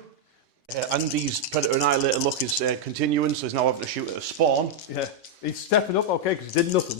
Andy's Predator Annihilator luck is continuing, so he's now having to shoot at a spawn. Yeah. He's stepping up, okay, because he did nothing.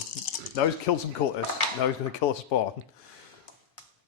Now he's killed some cultists. Now he's going to kill a spawn.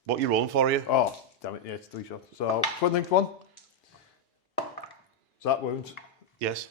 What are you rolling for you? Oh, damn it, yeah, it's 3 shots. So, twin linked 1. So that wounds. Yes.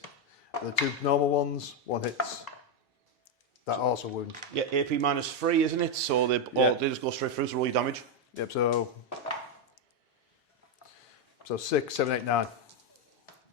And the 2 normal ones, 1 hits. That also wounds. Yeah, AP -3, isn't it? So they just go straight through, so roll your damage. Yep, so 6, 7, 8, 9.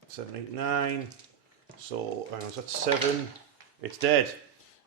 7, 8, 9. So that's 7. It's dead.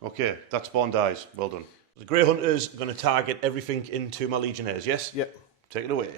Okay, that spawn dies. Well done. The Grey Hunter's going to target everything into my Legionnaires, yes? Yep. Take it away.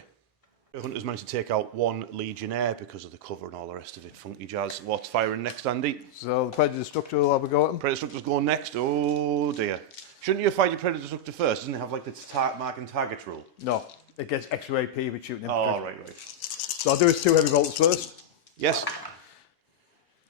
Grey Hunter's managed to take out 1 Legionnaire because of the cover and all the rest of it. Funky jazz. What's firing next, Andy? So the Predator Destructor will have a go at him. Predator Destructor's going next. Oh dear. Shouldn't you fight your Predator Destructor first? Doesn't it have like the marking targets rule? No, it gets extra AP if it's shooting him. Oh, right. So I'll do his 2 heavy bolts first. Yes.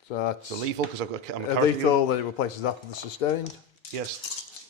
So that's So lethal because I'm a character. lethal, then it replaces that with the sustained. Yes.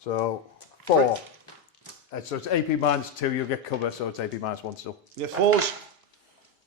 So 4. So it's AP -2, you'll get cover, so it's AP -1 still. Yeah, 4s.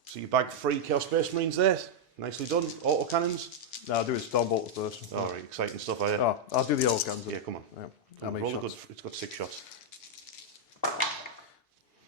So you bag 3 Chaos Space Marines there. Nicely done. Auto cannons. No, I'll do his Stormbolt first. All right, exciting stuff. I Oh, I'll do the auto cannons. Yeah, come on. Yeah. How many shots? It's got 6 shots.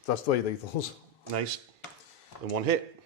That's 3 lethals. Nice. And 1 hit.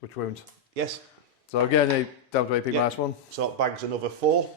Which wounds? Yes. So again, down to AP Yeah. -1. So it bags another 4.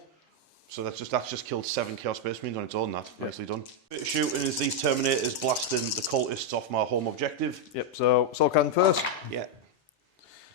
So that's just killed 7 Chaos Space Marines on its own. That nicely done. Bit of shooting as these Terminators blasting the cultists off my home objective. Yep. So assault cannon first. Yeah.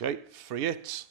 Okay, 3 hits.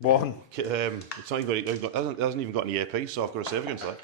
1. It's not even it hasn't even got any AP, so I've got to save against that,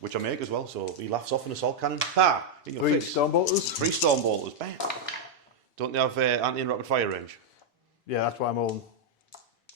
which I make as well. So he laughs off an assault cannon. Ha! In your 3 face. Stormbolters. 3 Stormbolters. Bam! Don't they have anti-rapid fire range? Yeah, that's why I'm rolling.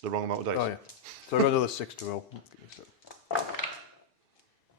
The wrong amount of dice. Oh yeah. So I've got another 6 to roll.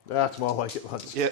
That's more like it, lads. Yeah.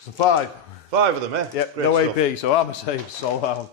So 5. 5 of them, eh? Yep. Great No stuff. AP, so armor saves all round.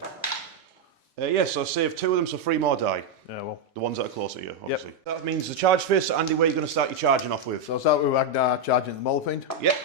Yes, so I saved 2 of them, so 3 more die. Yeah, well. The ones that are closer to you, obviously. That means the charge fist. Andy, where are you going to start your charging off with? So I'll start with Ragnar charging the Mauler Fiend. Yep.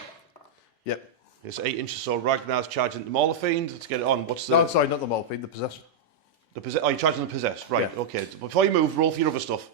Yep. It's 8 inches, so Ragnar's charging the Mauler Fiend. Let's get it on. What's the... No, sorry, not the Mauler Fiend, the Possessed. Oh, you're charging the Possessed. Right, Yeah. okay. Before you move, roll for your other stuff.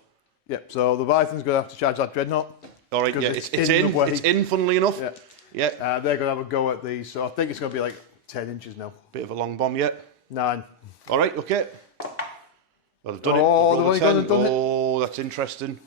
Yep, so the Leviathan's going to have to charge that Dreadnought. All right, yeah, Because it's in in. the way. It's in, funnily enough. Yeah. Yeah. They're going to have a go at these, so I think it's going to be like 10 inches now. Bit of a long bomb yet. 9. All right, okay. Well, they've done Oh, it. they've Roll only the gone 10. and done it. Oh, that's interesting.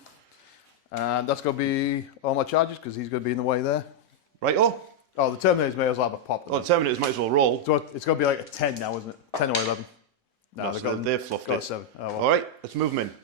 And that's going to be all my charges, because he's going to be in the way there. Right, oh. Oh, the Terminators may as well have a pop. Well, the Terminators might as well roll. So it's going to be like a 10 now, isn't it? 10 or 11. No, No, so they've fluffed got it. a 7. Oh, well. All right, let's move them in.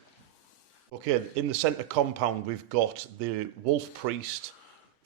Okay, in the centre compound, we've got the Wolf Priest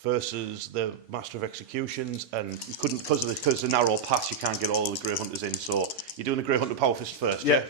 versus the Master of Executions, and you couldn't, because of the narrow pass, you can't get all of the Grey Hunters in, so you're doing the Grey Hunter Power Fist first, yeah?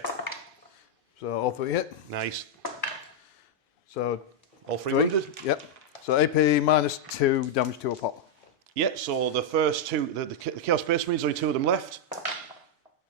So all 3 hit. Nice. So All 3 3. wounded? Yep. So AP -2, damage 2 a pop. Yeah, so the first 2, the Chaos Space Marines, only 2 of them left.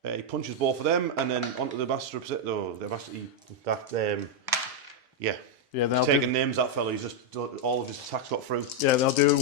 He punches both of them, and then onto the Master of... Oh, the Master... yeah. Yeah, then I'll Taking do, names, that fellow, he's just... All of his attacks got through. yeah, then I'll do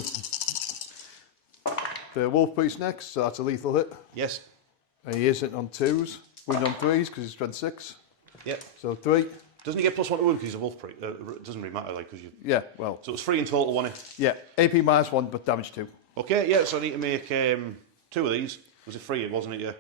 the Wolf Priest next, so that's a lethal hit. Yes. And he is hitting on 2s, wound on 3s, because he's strength 6. Yep. So 3. Doesn't he get +1 to wound because he's a wolf priest? It doesn't really matter, like, because you... Yeah, well. So it's 3 in total, wasn't it? Yeah, AP -1, but damage 2. Okay, yeah, so I need to make 2 of these. Was it 3, wasn't it, yeah?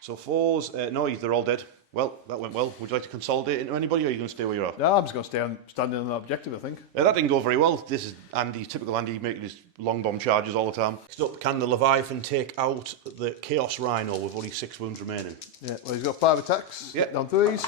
So 4s, no, they're all dead. Well, that went well. Would you like to consolidate into anybody, or are you going to stay where you are? No, I'm just going to stay standing on the objective, I think. That didn't go very well. This is Andy, typical Andy, making his long bomb charges all the time. Next up, can the Leviathan take out the Chaos Rhino with only 6 wounds remaining? Yeah, well, he's got 5 attacks. Yeah. On 3s.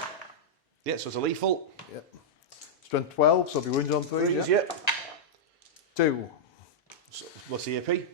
Yeah, so it's a lethal. Yeah. Strength 12, so he'll be wounded on 3s. Yeah. 2. So what's the AP?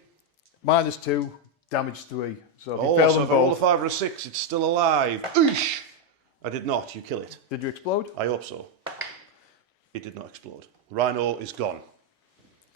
-2, damage 3. So if you Oh, fail so them if I roll a both... 5 or a 6, it's still alive. Oosh! I did not. You kill it. Did you explode? I hope so. It did not explode. Rhino is gone.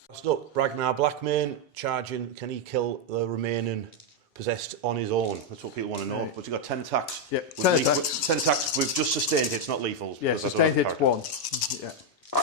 Last up, Ragnar Blackmane charging. Can he kill the remaining possessed on his own? That's what people want to know. But you've got 10 attacks. Yeah, 10 attacks. 10 attacks with just sustained hits, not lethals. Yeah, sustained hits 1. Yeah.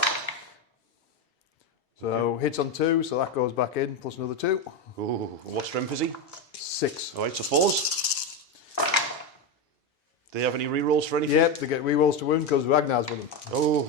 So hits on 2, so that goes back in, plus another 2. Ooh, what strength is he? 6. All right, so 4s. Do they have any rerolls for anything? Yep, they get rerolls to wound because Ragnar's with them. Oh.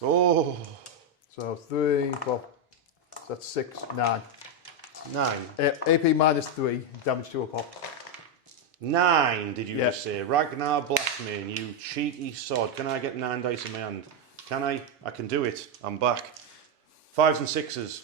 Oh. So 3, 4, that's 6, 9. 9. AP minus 3, damage to a pop. 9, did you just say? Ragnar Blackmane, you cheeky sod. Can I get 9 dice in my hand? Can I? I can do it. I'm back. 5s and 6s.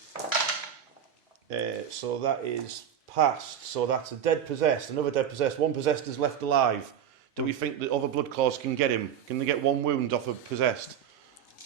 So that is passed. So that's a dead possessed, another dead possessed. 1 possessed is left alive. Do we think the other blood claws can get him? Can they get 1 wound off a possessed?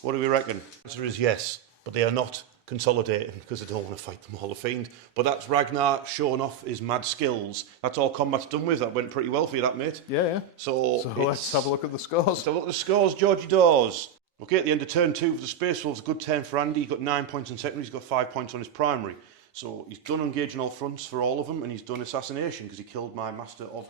What do we reckon? The answer is yes, but they are not consolidating because they don't want to fight them all, the Fiend. But that's Ragnar showing off his mad skills. That's all combat's done with. That went pretty well for you, that, mate. Yeah. So let's have a look at the scores. Let's have a look at the scores, Georgie Dawes. Okay, at the end of turn 2 for the Space Wolves, a good 10 for Andy. He got 9 points in secondary, he's got 5 points on his primary. So he's done engaging all fronts for all of them, and he's done assassination because he killed my Master of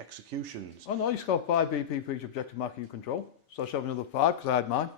Executions. Oh no, he's got 5 BP for each objective marker you control. So I should have another 5 because I had mine.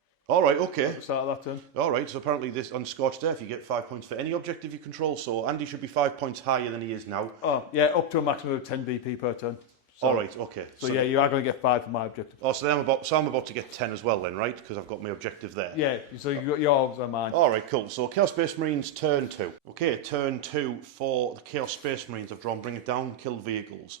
All right, okay. At the start of that turn. All right, so apparently this on Scorched Earth you get 5 points for any objective you control. So Andy should be 5 points higher than he is now. Oh yeah, up to a maximum of 10 BP per turn. So, all right, okay. So yeah, you are going to get 5 for my objective. Oh, so I'm about to get 10 as well then, right? Because I've got my objective there. Yeah, so you got yours and mine. All right, cool. So Chaos Space Marines turn 2. Okay, turn 2 for the Chaos Space Marines. I've drawn Bring It Down, Killed Vehicles.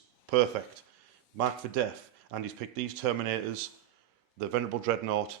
Perfect. Mark for Death. Andy's picked these Terminators, the Venerable Dreadnought,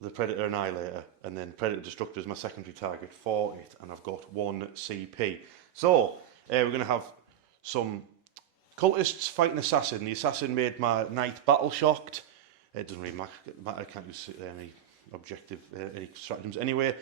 the Predator Annihilator, and then Predator Destructor is my secondary target for it, and I've got 1 CP. So we're going to have some cultists fighting assassin. The assassin made my knight battle shocked. It doesn't really matter. I can't use any objective, any stratagems anyway.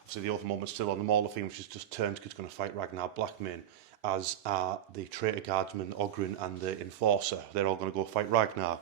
Obviously, the overmoment's still on the Mauler theme, which is just turned because it's going to fight Ragnar Blackmane, as are the Traitor Guardsman, Ogren, and the Enforcer. They're all going to go fight Ragnar.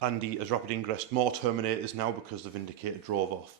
Andy has rapid ingressed more Terminators now because the Vindicator drove off.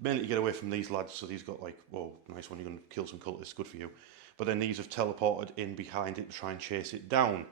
Mainly to get away from these lads, so these got like, whoa, nice one, you're going to kill some cultists, good for you. But then these have teleported in behind it to try and chase it down.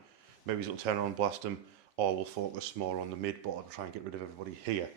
Maybe it'll turn around and blast them, or we'll focus more on the mid-board and try and get rid of everybody here.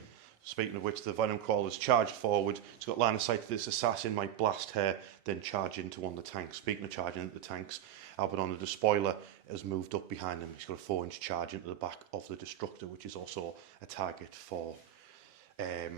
Speaking of which, the Venom Crawler's charged forward. It's got line of sight to this assassin, might blast her, then charge into one of the tanks. Speaking of charging into the tanks, Abaddon, the Despoiler, has moved up behind him. He's got a 4-inch charge into the back of the Destructor, which is also a target for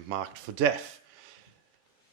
marked for death.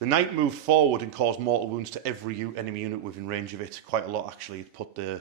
The Knight moved forward and caused mortal wounds to every enemy unit within range of it. Quite a lot, actually. It put the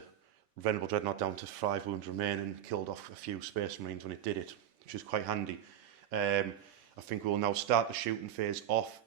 Venerable Dreadnought down to 5 wounds remaining, killed off a few Space Marines when it did it, which is quite handy. I think we'll now start the shooting phase off,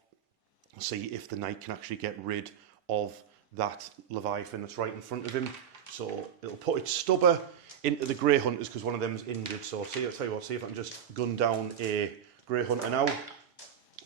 see if the Knight can actually get rid of that Leviathan that's right in front of him. So it'll put its stubber into the Grey Hunters because one of them's injured. So I'll tell you what, see if I can just gun down a Grey Hunter now.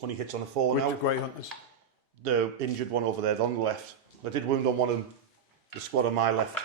Only hits on the 4 now. Which Grey Hunters? The injured one over there, on the left. I did wound on one of them, the squad on my left.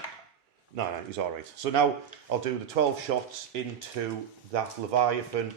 No, he's all right. So now I'll do the 12 shots into that Leviathan.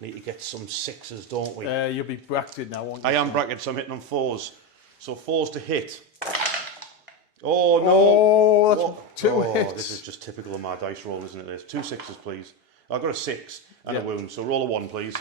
Need to get some 6s, don't we? You'll be bracketed now, won't you? I am bracketed, so I'm hitting on 4s. So 4s to hit. Oh, no. Oh, that's 2 hits. This is just typical of my dice roll, isn't it? There's 2 6s, please. I've got a 6 and a wound, so roll a 1, please.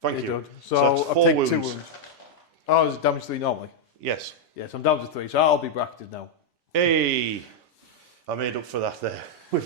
Thank you. Done. So that's 4 I've wounds. 2 wounds. Oh, is it damage 3 normally? Yes. Yes, I'm down to 3, so I'll be bracketed now. Hey! I made up for that there. Oh,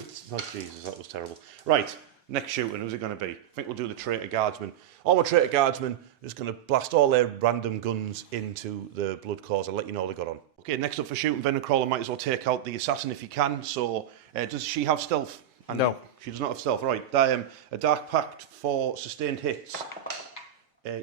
Jesus, that was terrible. Right, next shooting, who's it going to be? I think we'll do the Traitor Guardsmen. All my Traitor Guardsmen are just going to blast all their random guns into the Blood Cause. I'll let you know they got on. Okay, next up for shooting, Venom Crawler might as well take out the assassin if he can. So, does she have stealth? And no. She does not have stealth. Right, a Dark Pact for sustained hits.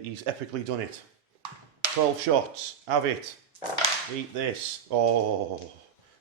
He's epically done it. 12 shots. Have it. Eat this. Oh,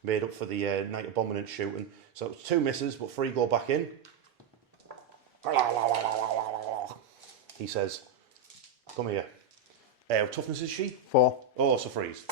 made up for the Night Abominant shooting. So it's 2 misses, but 3 go back in. He says, come here. What toughness is she? 4. Oh, so freeze.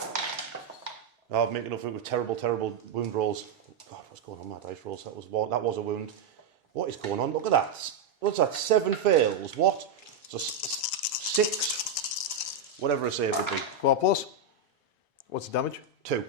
I'm making up for it with terrible wound rolls. God, what's going on with my dice rolls? That was a wound. What is going on? Look at that. What's that? 7 fails. What? So 6. Whatever a save would be. 4+. What's the damage? 2.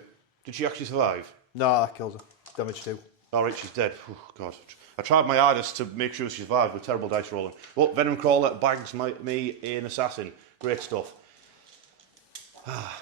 Did she actually survive? No, that kills her. Damage 2. All right, she's dead. Oh, God. I tried my hardest to make sure she survived with terrible dice rolling. Well, Venom Crawler bags me an assassin. Great stuff.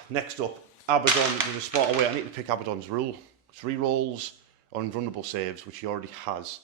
Next up, Abaddon with a spot away. I need to pick Abaddon's rule. It's re-rolls on invulnerable saves, which he already has,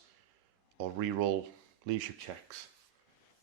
or re-roll leadership checks.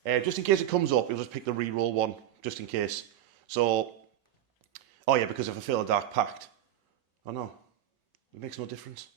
Just in case it comes up, he'll just pick the re-roll one, just in case. So, oh yeah, because if I fail a Dark Pact, I know, it makes no difference.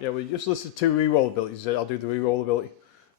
Yeah, we just listed 2 reroll abilities. He said, I'll do the reroll ability.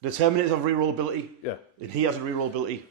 The Terminators have reroll ability. Yeah. And he has a reroll ability.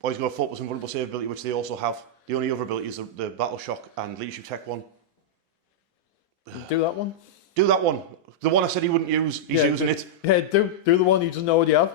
Or he's got a 4+ invulnerable save ability, which they also have. The only other ability is the Battle Shock and Leadership Tech one. Do that one? Do that one. The one I said he wouldn't use, he's using it. Yeah, do the one you just know what you have.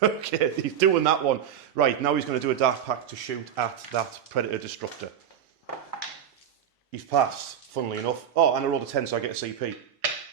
Okay, he's doing that one. Right, now he's going to do a Dark Pact to shoot at that Predator Destructor. He's passed, funnily enough. Oh, and I rolled a 10, so I get a CP.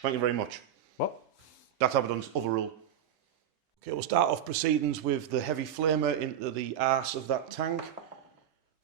Thank you very much. What? That's Abaddon's other rule. Okay, we'll start off proceedings with the Heavy Flamer into the arse of that tank.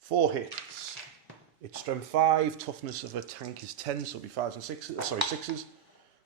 4 hits. It's strength 5, toughness of a tank is 10, so it'll be 5s and 6s. Sorry, 6s.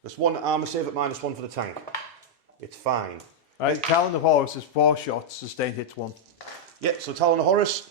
There's 1 armour save at -1 for the tank. It's fine. Right, Talon of Horus is 4 shots, sustained hits 1. Yeah, so Talon of Horus.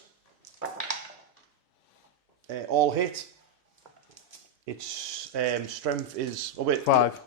All hit. Its strength is... Oh wait. 5.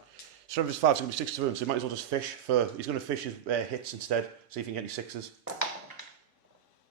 Strength is 5, so it's going to be 6 to wound, so he might as well just fish for... He's going to fish his hits instead, see if he can get any 6s.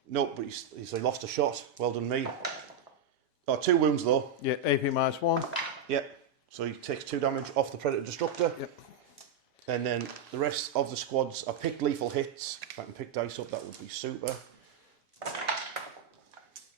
Nope, but he lost a shot. Well done, me. Oh, 2 wounds though. Yeah, AP -1. Yeah, so he takes 2 damage off the Predator Destructor. Yep. And then the rest of the squads, I've picked lethal hits. If I can pick dice up, that would be super.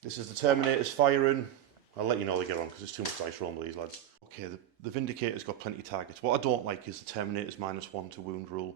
This is the Terminators firing. I'll let you know they get on because there's too much dice rolling with these lads. Okay, the Vindicator's got plenty of targets. What I don't like is the Terminator's -1 to wound rule,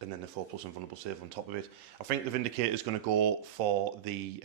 and then the 4+ invulnerable save on top of it. I think the Vindicator's going to go for the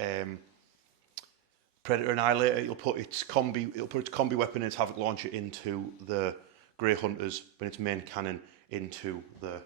Predator Annihilator. It'll put its combi weapon and its Havoc launcher into the Grey Hunters, but its main cannon into the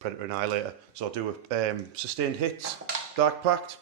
Predator Annihilator. So I'll do a sustained hits, Dark Pact,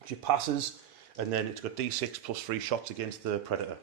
which it passes, and then it's got D6 plus 3 shots against the Predator.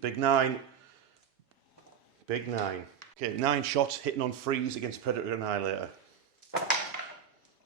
Big 9. Big 9. Okay, 9 shots hitting on freeze against Predator Annihilator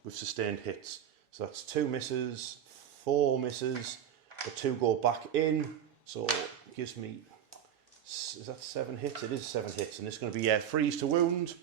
with sustained hits. So that's 2 misses, 4 misses, but 2 go back in. So it gives me, is that 7 hits? It is 7 hits, and it's going to be freeze to wound.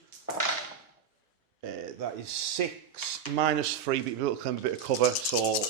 That is 6 -3, but you'll be able to claim a bit of cover, so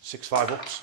6/5 ups.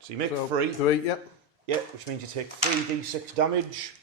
So you make 3. 3, yep. Yeah, which means you take 3d6 damage.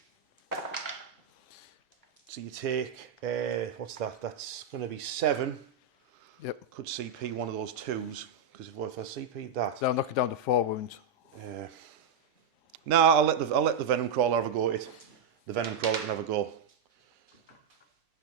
So you take, what's that? That's going to be 7. Yep. Could CP one of those 2s, because if I CP that... So I'll knock it down to 4 wounds. Nah, I'll let the Venom Crawler have a go at it. The Venom Crawler can have a go.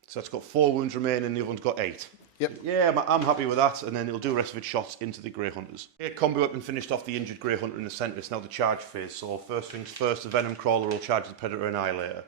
So it's got 4 wounds remaining, the other one's got 8. Yep. Yeah, I'm happy with that, and then it'll do the rest of its shots into the Grey Hunters. Okay, combi weapon finished off the injured Grey Hunter in the centre. It's now the charge phase, so first things first, the Venom Crawler will charge the Predator Annihilator.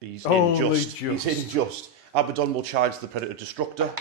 He's in just. He's in just. Abaddon will charge the Predator Destructor.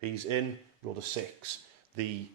He's in. Roll a 6. The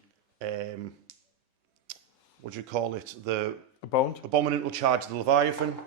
what do you call it? The Abominant will charge the Leviathan.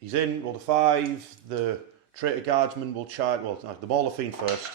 He's in. Roll a 5. The Traitor Guardsman will charge. Well, the Mauler Fiend first.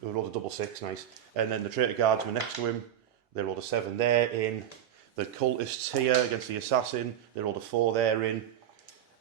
Who rolled a double 6, nice. And then the Traitor Guardsman next to him. They rolled a 7 there in. The Cultists here against the Assassin. They rolled a 4 there in.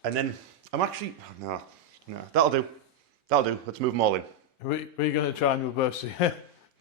And then I'm actually no, that'll do. Let's move them all in. We're going to try and reverse it. I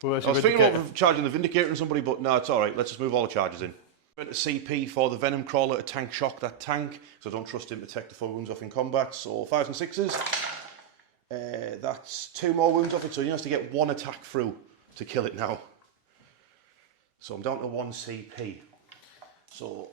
was thinking about charging the Vindicator on somebody, but no, it's all right. Let's just move all the charges in. Went to CP for the Venom Crawler to tank shock that tank, so I don't trust him to take the 4 wounds off in combat. So 5s and 6s. That's 2 more wounds off it, so he has to get 1 attack through to kill it now. So I'm down to 1 CP. So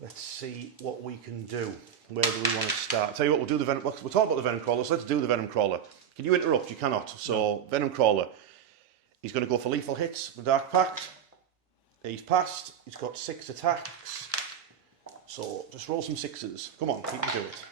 let's see what we can do. Where do we want to start? I'll tell you what, we'll do the Venom. We'll talk about the Venom Crawler, so let's do the Venom Crawler. Can you interrupt? You cannot. So, Venom Crawler. He's going to go for lethal hits, the Dark Pact. He's passed. He's got 6 attacks. So just roll some 6s. Come on, he can do it.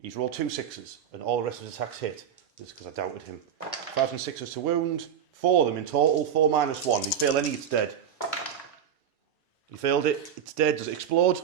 He's rolled 2 6s, and all the rest of his attacks hit. This is because I doubted him. 5s and 6s to wound. 4 of them in total. 4 minus 1. He failed any, it's dead. He failed it, it's dead. Does it explode?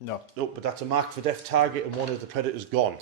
No. Nope, but that's a mark for death target, and one of the predators gone.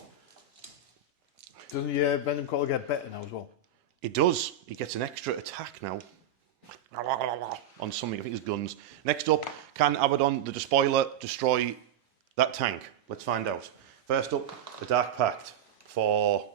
Doesn't your Venom Crawler get better now as well? It does. He gets an extra attack now. On something, I think it's guns. Next up, can Abaddon the Despoiler destroy that tank? Let's find out. First up, the Dark Pact for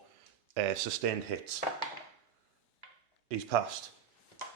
sustained hits. He's passed.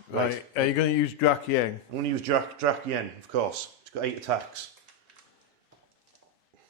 Right. Are you going to use Drak Yang? I'm going to use Drak Yen, of course. It's got 8 attacks.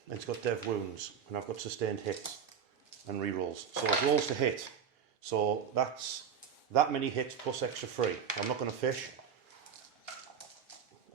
And it's got dev wounds. And I've got sustained hits and rerolls. So it rolls to hit. So that's that many hits plus extra 3. I'm not going to fish.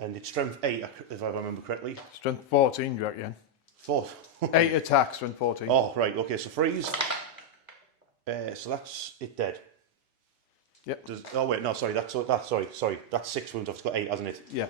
And it's strength 8, if I remember correctly. Strength 14, Drak Yang. 4. 8 attacks, strength 14. Oh, right. Okay, so freeze. So that's it dead. Yep. Oh, wait. No, sorry. That's 6 wounds. It's got 8, hasn't it? Yeah.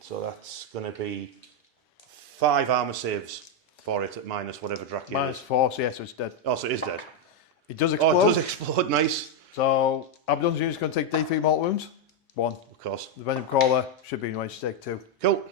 So that's going to be 5 armour saves for it at minus whatever Drak Yen is. -4, so yeah, so it's dead. Oh, so it is dead. It does explode. Oh, it does explode. Nice. So Abaddon's unit's going to take D3 mortal wounds. 1. Of course. The Venom Crawler should be in range to take 2. Cool.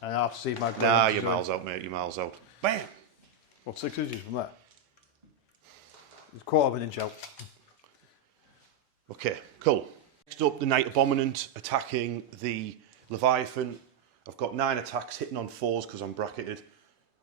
And I'll have to see my... Nah, you're miles out, mate. You're miles out. Bam! What, 6 inches from there? It's 1/4 of an inch out. Okay, cool. Next up, the Night Abominant attacking the Leviathan. I've got 9 attacks hitting on 4s because I'm bracketed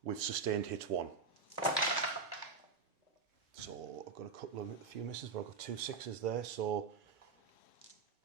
with sustained hits 1. So I've got a few misses, but I've got 2 6s there, so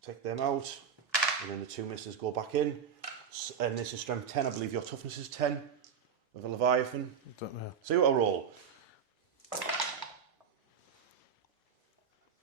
take them out, and then the 2 misses go back in. And this is strength 10, I believe your toughness is 10 of a Leviathan. Don't know. See what I roll.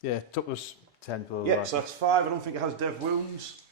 Yeah, toughness 10 for the Yeah, so that's 5. I don't think it has dev wounds.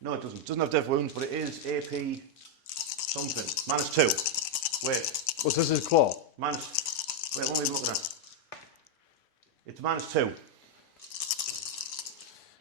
No, it doesn't. It doesn't have dev wounds, but it is AP something. -2. Wait. What's this? Is claw? Wait, what are we looking at? It's -2.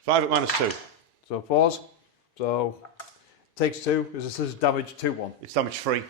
5 at -2. So 4s. So takes 2. This is damage 2-1. It's damage 3.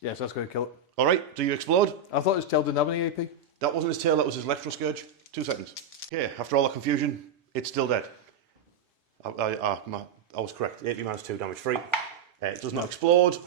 Yes, that's going to kill it. All right, do you explode? I thought his tail didn't have any AP. That wasn't his tail, that was his electro scourge. 2 seconds. Yeah, after all that confusion, it's still dead. I was correct. AP -2, damage 3. It does not explode.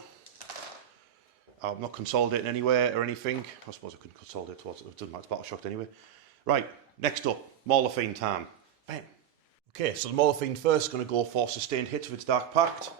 I'm not consolidating anywhere or anything. I suppose I couldn't consolidate towards it. It doesn't matter, it's battle shocked anyway. Right, next up, Mauler Fiend time. Bam. Okay, so the Mauler Fiend first is going to go for sustained hits with its Dark Pact.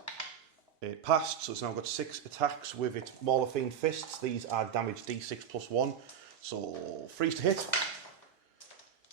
It passed, so it's now got 6 attacks with its Mauler Fiend fists. These are damage D6 plus 1. So, freeze to hit.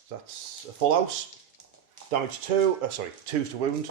That's a full house. Damage 2, 2's to wound.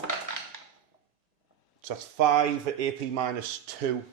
So that's 5 at AP -2.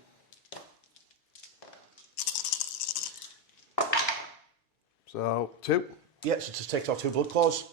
So 2. Yeah, so it just takes out 2 blood claws.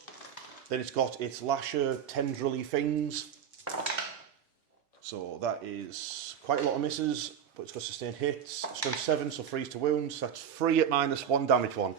Then it's got its lasher tendrily things. So that is quite a lot of misses, but it's got sustained hits. Strength 7, so freeze to wounds. So that's 3 at -1, damage 1.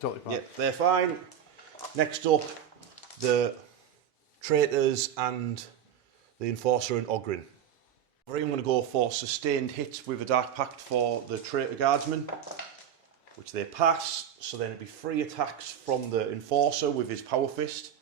Totally fine. Yeah, they're fine. Next up, the traitors and the enforcer and Ogrin. I'm going to go for sustained hits with a Dark Pact for the traitor guardsmen, which they pass. So then it'd be 3 attacks from the enforcer with his power fist.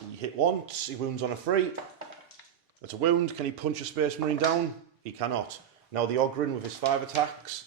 He hit once, he wounds on a 3. That's a wound. Can he punch a Space Marine down? He cannot. Now the Ogrin with his 5 attacks.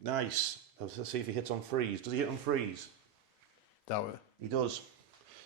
Nice. Let's see if he hits on freeze. Does he hit on freeze? Doubt it. He does.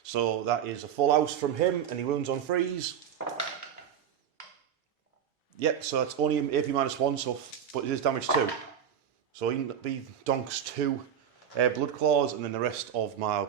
So that is a full house from him, and he wounds on freeze. Yep, so that's only AP -1, so but it is damage 2. So he donks 2 blood claws, and then the rest of my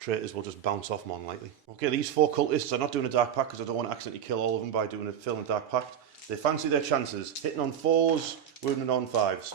traitors will just bounce off more than likely. Okay, these 4 cultists are not doing a Dark Pact because I don't want to accidentally kill all of them by doing a filling Dark Pact. They fancy their chances, hitting on 4s, wounding on 5s.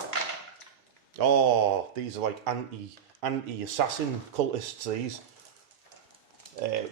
Oh, these are like anti-assassin cultists, these.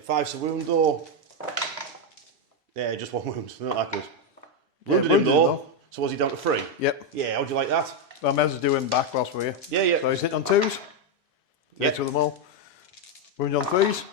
5's to wound though. Yeah, just 1 wound, not that good. Wounded him though. So was he down to 3? Yep. Yeah, how'd you like that? Well, I may as well do him back whilst we're here. Yeah, yeah. So he's hitting on 2s. Yeah. Hits with them all. Wound on 3s.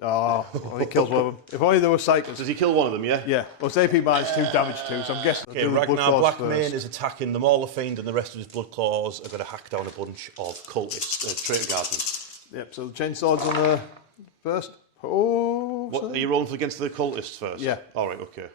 Oh, he kills one of them. If only there were cycles. Does he kill one of them, yeah? Yeah. Well, it's AP minus 2 damage too, so I'm guessing... Okay, Ragnar Blackmane is attacking the Mauler Fiend and the rest of his Blood Claws are going to hack down a bunch of cultists, traitor guardsmen. Yep, so the chain swords on the first. Oh, What, are you rolling against the cultists first? Yeah. All right, okay.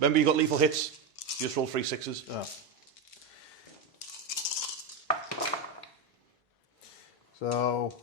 Remember, you got lethal hits. You just roll 3 6s. Oh. So...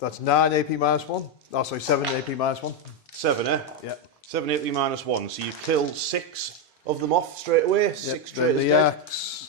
That's 9 AP minus 1. Oh, sorry, 7 AP minus 1. 7, eh? Yeah. 7 AP minus 1. So you kill 6 of them off straight away. Yep. 6 Then traitors the dead. axe.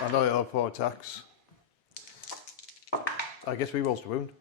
I know the other 4 attacks. I guess we rolls to wound.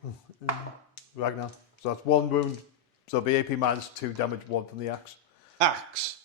Ragnar. So that's 1 wound. So it'll be AP minus 2 damage, 1 from the axe. Axe?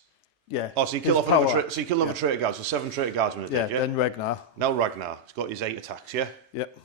Yeah. Oh, so you kill off another traitor guard. So 7 traitor guardsmen are dead, yeah? Then Ragnar. Now Ragnar. He's got his 8 attacks, yeah? Yep.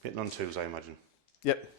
Hitting on 2s, I imagine. Yep.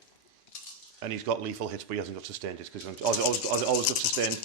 And he's got lethal hits, but he hasn't got sustained hits because always got sustained.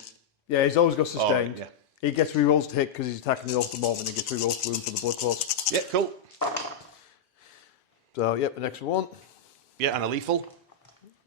Yeah, he's always got sustained. Oh, yeah. He gets re-rolls to hit because he's attacking the off the moment. He gets re-rolls to wound for the blood claws. Yeah, cool. So, yep, the next one. Yeah, and a lethal.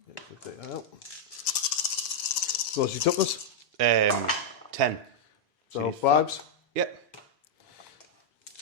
Yeah, we'll take that out. What's your toughness? 10. So 5s. Yep.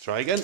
Try again.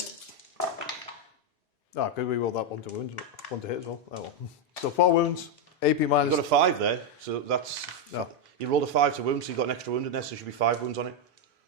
Ah, good, we rolled that 1 to wound, 1 to hit as well. Oh well. So 4 wounds, AP minus... You've got a 5 there, so that's... No. You rolled a 5 to wound, so you've got an extra wound in there, so there should be 5 wounds on it.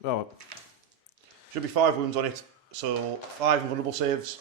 Oh, well. Should be 5 wounds on it, so 5 invulnerable saves.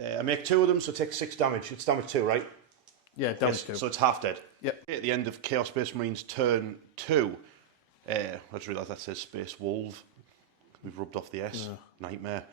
I make 2 of them, so it takes 6 damage. It's damage 2, right? Yeah, damage 2. So it's half dead. Yep. At the end of Chaos Space Marines turn 2, I just realised that says Space Wolf. We've rubbed off the S. Yeah. Nightmare.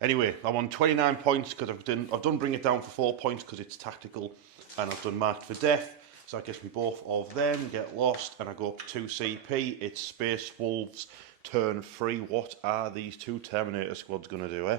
Anyway, I'm on 29 points because I've done Bring It Down for 4 points because it's tactical, and I've done Marked for Death. So I guess me both of them get lost, and I go up 2 CP. It's Space Wolves turn 3. What are these 2 Terminator squads going to do, eh?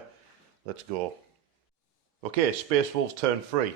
Let's go. Okay, Space Wolves turn 3.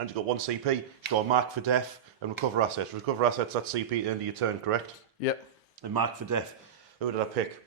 And you've got 1 CP. You go Mark for Death and Recover Assets. Recover Assets, that's CP at the end of your turn, correct? Yep. And Mark for Death. Who did I pick?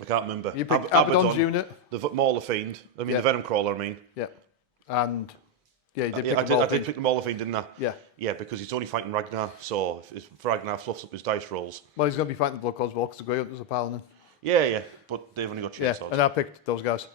I can't remember. You picked Abaddon's unit. The Mauler Fiend. I mean, the Venom Crawler, I mean. Yeah. And... Yeah, you did I did pick the Mauler Fiend, didn't I? Yeah. Yeah, because he's only fighting Ragnar, so if Ragnar fluffs up his dice rolls... Well, he's going to be fighting the Blood Claws as well, because the Grey Hunters are piling in. Yeah, but they've only got chainsaws. Yeah, and I picked those guys.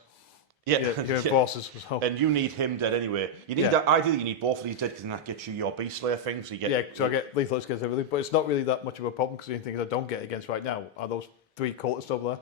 Yeah. You're forces. So. And you need him dead anyway. You need that. Ideally, you need both of these dead, because then that gets you your Beast Slayer thing, so you get... Yeah, so I get lethal against everything, but it's not really that much of a problem, because the only things I don't get against right now are those 3 cultists over there.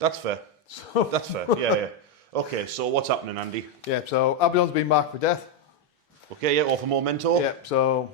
That's fair. That's fair, yeah. Okay, so what's happening, Andy? Yeah, so Abaddon's been marked for death. Okay, yeah, or for more mentor. Yeah, so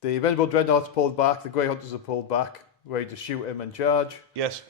the Venerable Dreadnoughts pulled back, the Grey Hunters are pulled back, ready to shoot him and charge. Yes.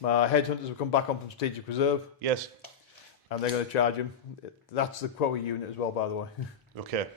My Headhunters have come back on from Strategic Reserve. Yes. And they're going to charge him. That's the Quote unit as well, by the way. Okay.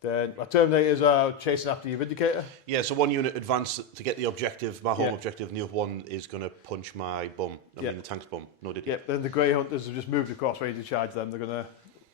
Then my Terminators are chasing after your Vindicator. Yeah, so 1 unit advance to get the objective, my home objective, and the other one is going to punch my bum. I mean the tank's bum. No, did he? Yep, then the Grey Hunters have just moved across, ready to charge them. They're going to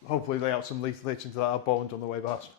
hopefully lay out some lethal hits into that bones on the way past.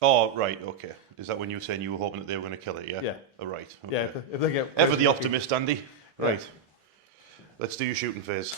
Oh, right, okay. Is that when you were saying you were hoping that they were going to kill it, yeah? Yeah. Oh, right. Okay. Yeah, if they get... Ever the optimist, Andy. Right. Yeah. Let's do your shooting phase.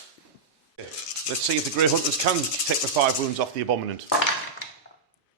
Let's see if the Grey Hunters can take the 5 wounds off the Abominant.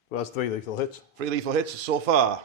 Well, that's 3 lethal hits. 3 lethal hits so far.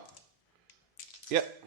Yep.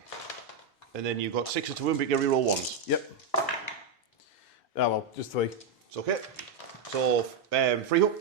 And then you've got 6 to wound, but you can reroll 1s. Yep. Oh, well, just 3. It's okay. So, free hook.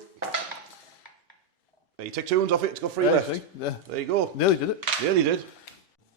You take 2 wounds off it, it's got 3 left. Yeah. There you go. Nearly did it. Nearly did.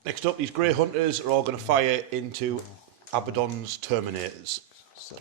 Next up, these Grey Hunters are all going to fire into Abaddon's Terminators. So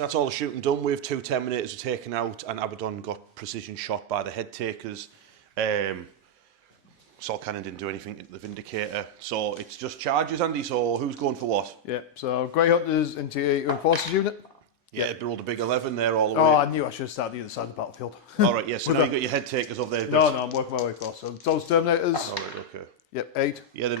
that's all the shooting done with. 2 Terminators were taken out, and Abaddon got precision shot by the Head Takers. Sol Cannon didn't do anything to the Vindicator. So it's just charges, Andy. So who's going for what? Yeah, so Grey Hunters into your Enforcers unit. Yeah, it rolled a big 11 there all the way. Oh, I knew I should have started the other side of the battlefield. All right, yeah, so now you've got your Head Takers over there. No, I'm working my way across. So those Terminators. All right, okay. Yep, 8. Yeah, then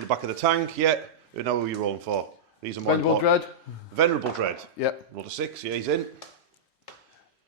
the back of the tank, yeah. Now who are you rolling for? These are more Venerable important. Dread. Venerable Dread. Yep. Rolled a 6, yeah, he's in.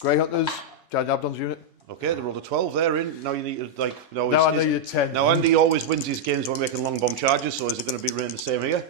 Grey Hunters, charging Abaddon's unit. Okay, they rolled a 12 there in. Now you need to, like... Now I need a 10. Now Andy always wins his games by making long bomb charges, so is it going to be Rain the same here?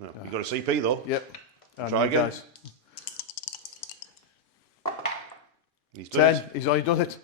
No, you got a CP though. Yep. Try again. Guys. He's done 10. He's already done it.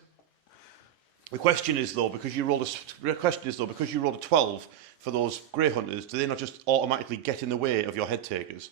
The question is though, because you rolled a 12 for those Grey Hunters, do they not just automatically get in the way of your head takers?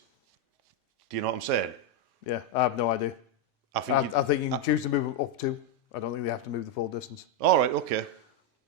Do you know what I'm saying? Yeah, I have no idea. I think you can choose to move up to. I don't think they have to move the full distance. All right, okay.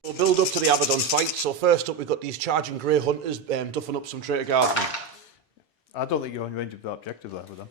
We'll build up to the Abaddon fight. So first up, we've got these charging Grey Hunters duffing up some traitor guardsmen. I don't think you're in range of the objective there with them.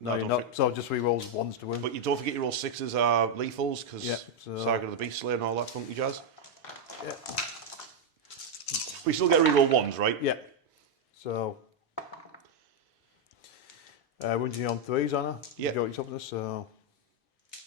No, you're not. So just re-rolls ones to win. But you don't forget your roll 6s are lethals, because Saga of the Beast Slayer and all that funky jazz. Yeah. But you still get re-roll 1s, right? Yeah. So... Winching on 3s, Anna. Yeah. You got your toughness, so...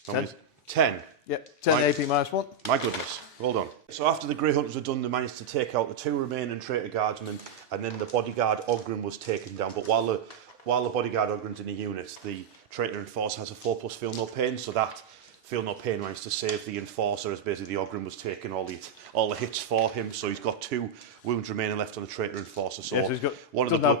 10. 10. Yep, 10 AP -1. My goodness, hold on. So after the Grey Hunters were done, they managed to take out the 2 remaining traitor guardsmen, and then the bodyguard Ogren was taken down. But while the bodyguard Ogren's in a unit, the traitor enforcer has a 4+ feel no pain, so that feel no pain managed to save the enforcer, as basically the Ogren was taking all the hits for him. So he's got 2 wounds remaining left on the traitor enforcer. So yeah, so he's got, doesn't have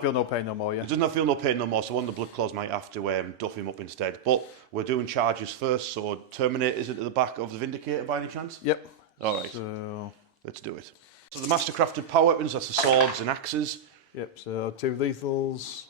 feel no pain no more, yeah. He doesn't have feel no pain no more, so one of the blood claws might have to duff him up instead. But we're doing charges first, so Terminators into the back of the Vindicator by any chance? Yep. All right. So let's do it. So the mastercrafted power weapons, that's the swords and axes. Yep, so 2 lethals.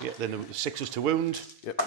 Yeah, then the 6s to wound. Yep.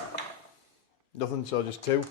Nothing, so just 2.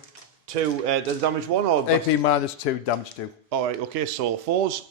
2, the damage 1 or... AP -2, damage 2. All right, okay, so 4s.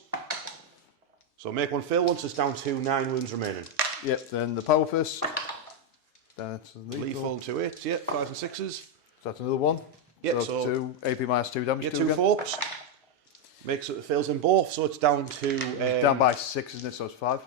So make 1 fail once, it's down to 9 wounds remaining. Yep, then the power fist. That's lethal 2 8s, yeah, 5s and 6s. So that's another 1. Yeah, so 2 AP -2, damage 2 2 again. 4s. Makes it fails in both, so it's down to... down by 6, isn't it? So it's 5.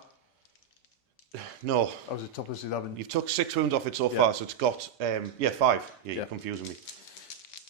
No. I was at top of 11. You've took 6 wounds off it so far, so it's got 5. Yeah, you're confusing me.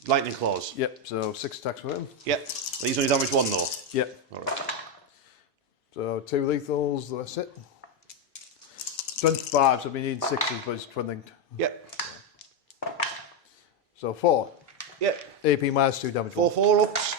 Lightning claws. Yep, so 6 attacks for him. Yep. These only damage 1 though. Yep. All right. So 2 lethals, that's it. Strength 5, so we need 6s, but it's twinning. Yep. So 4. Yep. AP -2, damage 4 4-ups.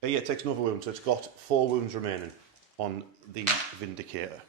Yeah, it takes another wound, so it's got 4 wounds remaining on the Vindicator.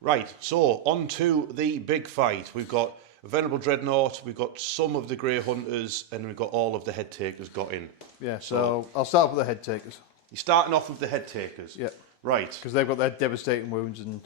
Right, so on to the big fight. We've got Venerable Dreadnought, we've got some of the Grey Hunters, and we've got all of the Head Takers got in. Yeah, so I'll start with the Head Takers. You're starting off with the Head Takers? Yeah. Right. Because they've got their devastating wounds and...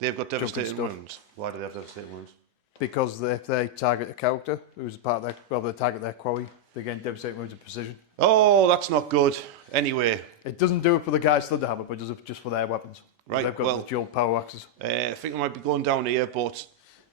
They've got devastating wounds. Why do they have devastating wounds? Because if they target a character who's part of their... Well, they target their quarry, they get devastating wounds of precision. Oh, that's not good. Anyway. It doesn't do it for the guys Thunderhammer, but it does it just for their weapons. Right, they've got the dual power axes. I think I might be going down here, but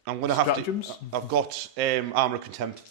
I'm going to have to... I've got Armour of Contempt.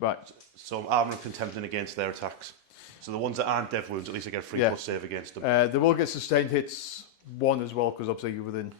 Right. So I'm Armour of Contempt against their attacks. So the ones that aren't dev wounds, at least I get a 3+ save against them. They will get sustained hits 1 as well, because obviously you're within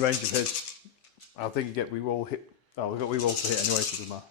range of hits. I think you get reroll hit. Oh, we've got reroll to hit anyway, so it doesn't matter.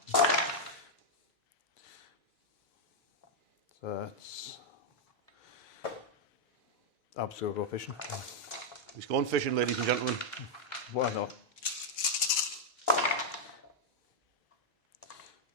So that's... I'm just going to go fishing. He's going fishing, ladies and gentlemen. Why not?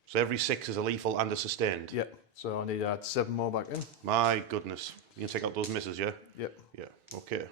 So every 6 is a lethal and a sustained? Yep. So I need to add 7 more back in. My goodness. You can take out those misses, yeah? Yep. Yeah, okay.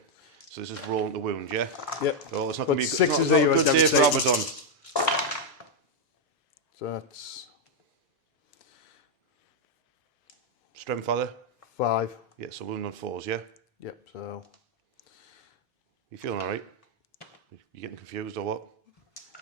So this is rolling to wound, yeah? Yep. Oh, it's not going to be a good day for Abaddon. So that's... Strength father? 5. Yeah, so wound on 4s, yeah? Yep, so... You feeling alright? You getting confused or what?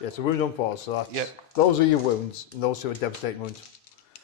Yeah, so wound on 4, so that's... Those are your wounds, and those 2 are devastating wounds.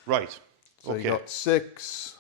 Right, so you got 6,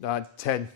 9, 10.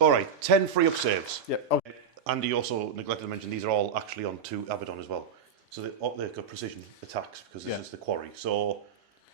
Alright, 10 free-up saves. Yep. Okay. Andy also neglected to mention these are all actually on to Abaddon as well. So they've got precision attacks, because this is the quarry. So,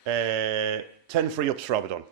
10 free-ups for Abaddon.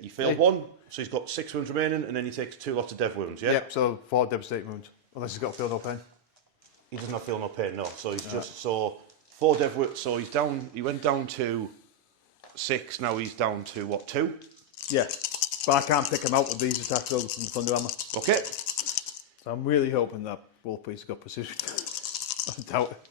He failed 1, so he's got 6 wounds remaining, and then he takes 2 lots of dev wounds, yeah? Yep, so 4 devastating wounds, unless he's got feel no pain. He does not feel no pain, no. So he's just, so 4 dev wounds, so he's down, he went down to 6, now he's down to, what, 2? Yeah, but I can't pick him out with these attacks over from the Thunderhammer. Okay. So I'm really hoping that Wolf Priest got precision. I doubt it.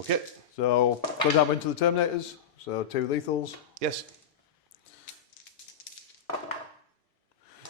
Okay. So, go down into the Terminators. So, 2 lethals. Yes.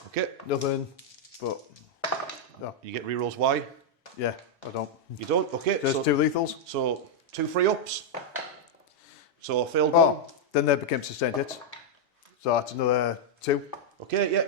Okay. Nothing, but... No. You get rerolls Y? Yeah, I don't. You don't? Okay. There's 2 lethals. So, 2 free ups. So, I failed one. Then they became sustained hits. So, that's another 2. Okay, yeah.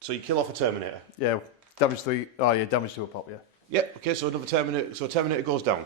So, you kill off a Terminator. Yeah, damage 3. Oh, yeah, damage to a pop, yeah. Yeah, okay, so another Terminator. So, a Terminator goes down.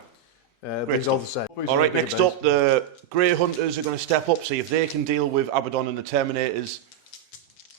These all the same. All right, next up, the Grey Hunters are going to step up, see if they can deal with Abaddon and the Terminators.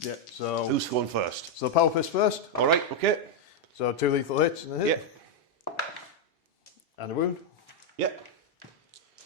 Yeah, so... Who's going first? So, Power Fist first. All right, okay. So, 2 lethal hits and a hit. Yeah. And a wound. Yeah.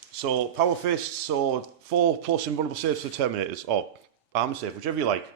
So, Power Fist, so 4 plus invulnerable saves for the Terminators, or armor save, whichever you like.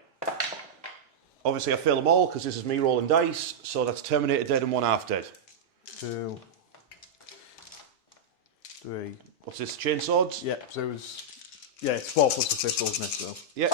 Obviously, I fail them all because this is me rolling dice, so that's Terminator dead and 1 half dead. 2, 3. What's this, chain swords? Yeah, so it was... Yeah, it's 4 plus the fist, isn't it? So. Yeah.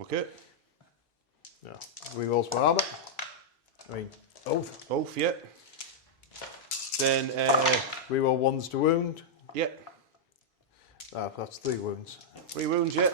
Okay. Yeah. Rerolls for armor. I mean, oath. Oath, yeah. Then, reroll 1s to wound. Yeah. That's 3 wounds. 3 wounds, yeah.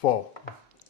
4.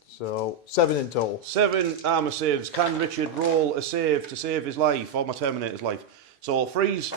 So, 7 in total. 7 armor saves. Can Richard roll a save to save his life, or my Terminator's life? So, freeze.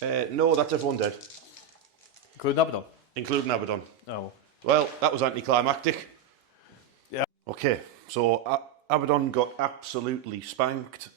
No, that's everyone dead. Including Abaddon? Including Abaddon. Oh. Well, that was anticlimactic. Yeah. Okay, so Abaddon got absolutely spanked,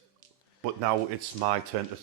but now it's my turn to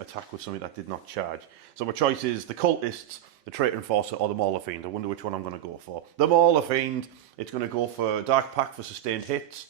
attack with something that did not charge. So my choice is the Cultists, the Traitor Enforcer, or the Mauler Fiend. I wonder which one I'm going to go for. The Mauler Fiend, it's going to go for Dark Pact for sustained hits.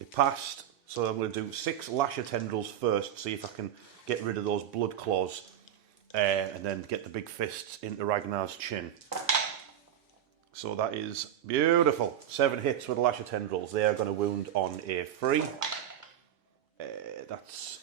It passed, so I'm going to do 6 Lasher Tendrils first, see if I can get rid of those Blood Claws, and then get the big fists into Ragnar's chin. So that is beautiful. 7 hits with the Lasher Tendrils. They are going to wound on a 3. That's...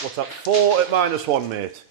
What's that? 4 at -1, mate.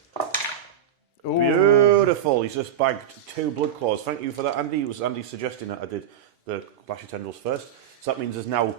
Ooh. Beautiful. He's just bagged 2 Blood Claws. Thank you for that, Andy. It was Andy suggesting that I did the Lasher Tendrils first. So that means there's now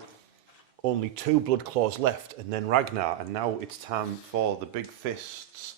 only 2 Blood Claws left, and then Ragnar. And now it's time for the big fists.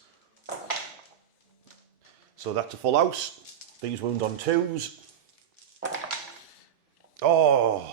So that's a full house. These wound on 2s. Oh,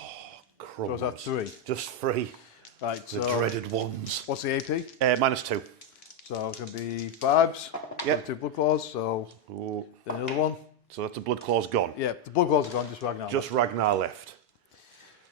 crumbs. So that's 3? Just 3. Right, the dreaded ones. What's the AP? -2. So it's going to be 5s. Yeah. 2 Blood Claws, so then another one. So that's the Blood Claws gone. Yeah, the Blood Claws are gone, just Ragnar. Just Ragnar left.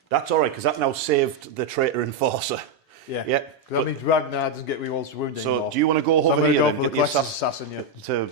That's all right, because that now saved the Traitor Enforcer. Yeah. Yeah. That means Ragnar doesn't get rerolls to wound anymore. So do you want to go over here and get the assassin to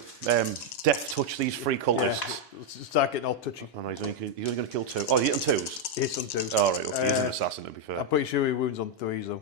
deft touch these 3 cultists? Yeah. Let's start getting all touchy. Oh no, he's only going to kill 2. Oh, he hit on 2s? He hits on 2s. All right, okay, he's an assassin, to be fair. I'm pretty sure he wounds on 3s though.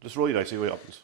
Just roll your dice, see what happens.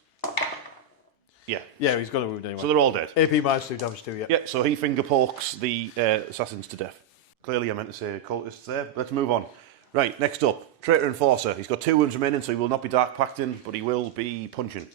Yeah. Yeah, he's going to wound anyway. So they're all dead? AP -2, damage 2, yeah. Yeah, so he finger pokes the assassins to death. Clearly I meant to say cultists there. Let's move on. Right, next up, Traitor Enforcer. He's got 2 wounds remaining, so he will not be Dark Pacting, but he will be punching.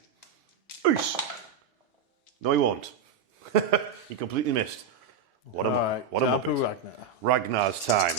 Oos! No, he won't. He completely missed. What a muppet. Ragnar's time.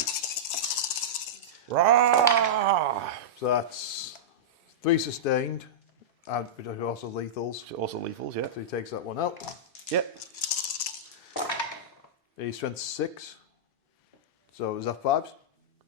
Rah! So that's 3 sustained, and also lethals. Also lethals, yeah. So he takes that one out. Yep. He's strength 6. So is that 5s?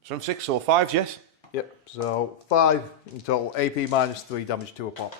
Strength 6, so 5s, yes. Yep, so 5 in total, AP -3, damage 2 a pop.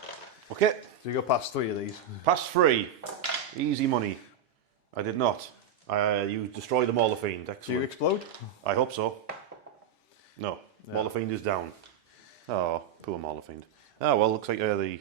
Okay. So you go past 3 of these. Past 3. Easy money. I did not. You destroy the Mauler Fiend. Excellent. Do you explode? I hope so. No. Yeah. Mauler Fiend is down. Oh, poor Mauler Fiend. Oh, well, looks like the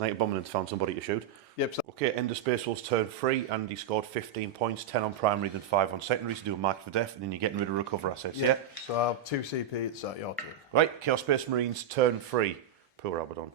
Knight Abominants found somebody to shoot. Yep. So okay, End of Space Wolves turn 3, and he scored 15 points, 10 on primary, then 5 on secondary, to do a mark for death, and then you're getting rid of recover assets, yeah? So I have 2 CP, it's your turn. Right, Chaos Space Marines turn 3. Poor Abaddon.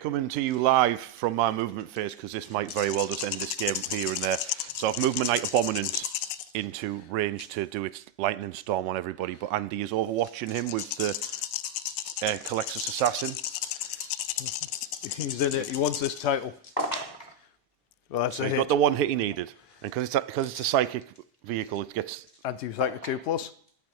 Coming to you live from my movement phase, because this might very well just end this game here and there. So I've moved my Knight Abominant into range to do its lightning storm on everybody, but Andy is overwatching him with the Colexus Assassin. He's in it, he wants this title. Well, that's so he's got the 1 hit he needed. And because it's a psychic vehicle, it gets... Anti-psychic 2+.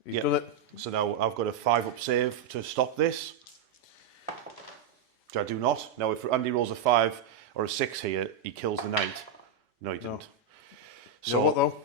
He's done it. So now I've got a 5-up save to stop this. which I do not. Now, if Andy rolls a 5 or a 6 here, he kills the knight. No, he didn't. No. So, You know what, though?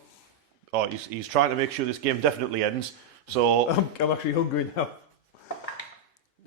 Oh, he's trying to make sure this game definitely ends. So I'm actually hungry now.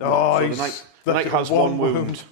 Oh, so the knight has one wound.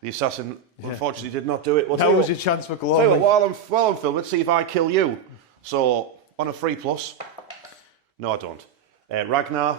The assassin, unfortunately, did not do it. Well, that was your chance for glory. Tell you what, while I'm filming, let's see if I kill you. So, on a 3+. No, I don't. Ragnar.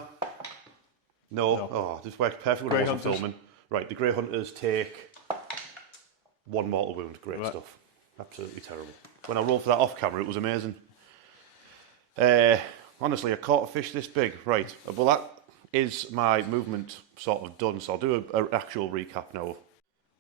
No. Oh, this worked perfectly when I wasn't filming. Right, the Grey Hunters take 1 mortal wound. Great stuff. Absolutely terrible. When I rolled for that off camera, it was amazing. Honestly, I caught a fish this big. Right, well that is my movement sort of done, so I'll do an actual recap now.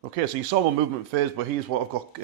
Okay, so you saw my movement phase, but here's what I've got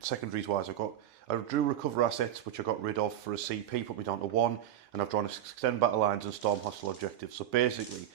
secondaries wise. I drew recover assets, which I got rid of for a CP, put me down to 1, and I've drawn extend battle lines and storm hostile objectives. So basically,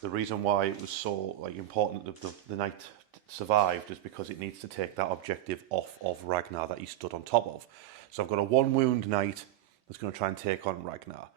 the reason why it was so important that the knight survived is because it needs to take that objective off of Ragnar that he stood on top of. So I've got a 1 wound knight that's going to try and take on Ragnar.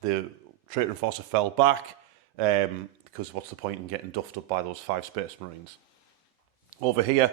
The Traitor Enforcer fell back because what's the point in getting duffed up by those 5 Space Marines? Over here,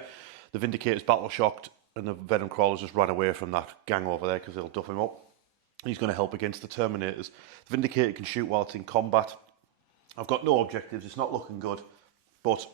the Vindicator's battle shocked and the Venom Crawlers just ran away from that gang over there because they'll duff him up. He's going to help against the Terminators. The Vindicator can shoot while it's in combat. I've got no objectives, it's not looking good, but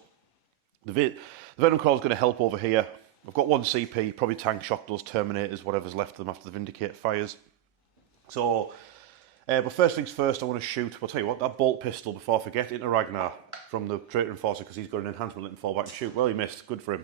the Venom Crawler's going to help over here. I've got 1 CP, probably tank shock those Terminators, whatever's left of them after the Vindicator fires. So, but first things first, I want to shoot, I'll tell you what, that bolt pistol, before I forget, into Ragnar from the Traitor Enforcer, because he's got an enhancement, let him fall back and shoot. Well, he missed, good for him.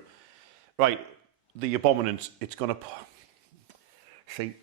Right, the Abominant, it's going to... See,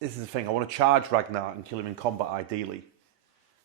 this is the thing, I want to charge Ragnar and kill him in combat, ideally.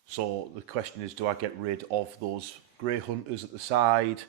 So the question is, do I get rid of those Grey Hunters at the side,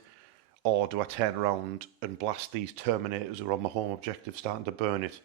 or do I turn around and blast these Terminators who are on my home objective, starting to burn it?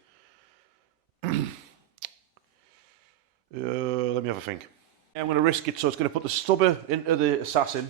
Let me have a think. I'm going to risk it, so it's going to put the stubber into the assassin.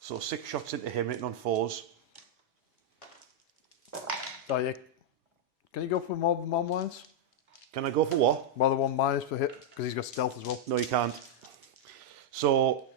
So 6 shots into him, hitting on 4s. Oh, yeah. Can you go for more than 1 minus? Can I go for what? More than 1 minus per hit, because he's got stealth as well. No, you can't. So,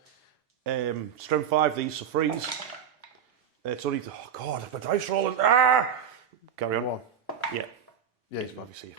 strength 5, these, so freeze. It's only... Oh, God, my dice rolling. Ah! Carry on. Yeah. Yeah, he's fine. Obviously.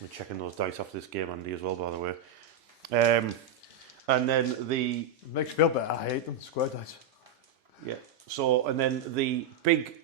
I'm checking those dice after this game, Andy, as well, by the way. And then the... It makes me feel better. I hate them, square dice. Yeah. So, and then the big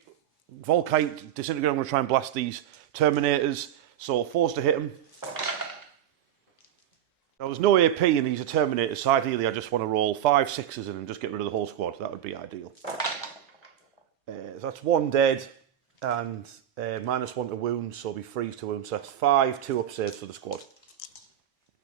Volkite disintegrator, I'm going to try and blast these Terminators. So, 4s to hit them. Now, there's no AP in these Terminators, so ideally I just want to roll 5 6s in and just get rid of the whole squad. That would be ideal. So that's 1 dead and -1 to wound, so it'll be freeze to wound. So that's 5 2-up saves for the squad.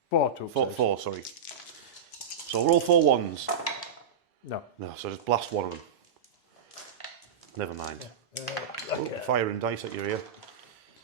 4 2-up saves. 4, sorry. So roll 4 1s. No. No, so just blast 1 of them. Never mind. Okay. Firing dice at your ear.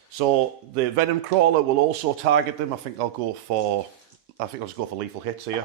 So the Venom Crawler will also target them. I think I'll just go for lethal hits here.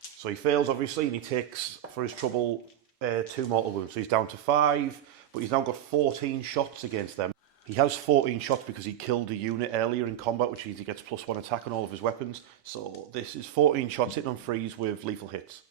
So he fails, obviously, and he takes, for his trouble, 2 mortal wounds. So he's down to 5, but he's now got 14 shots against them. He has 14 shots because he killed a unit earlier in combat, which means he gets +1 attack on all of his weapons. So this is 14 shots hitting on freeze with lethal hits.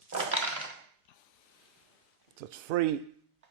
So that's 3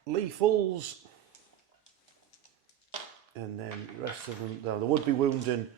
lethals. And then the rest of them, no, there would be wounding.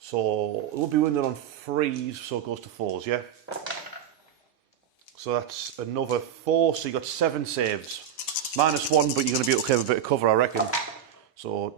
So it would be wounded on freeze, so it goes to 4s, yeah? So that's another 4, so you got 7 saves. -1, but you're going to be able to have a bit of cover, I reckon. So,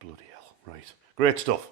bloody hell, right. Great stuff.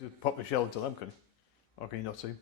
Just pop my shell into them, can you? Or can you not see them?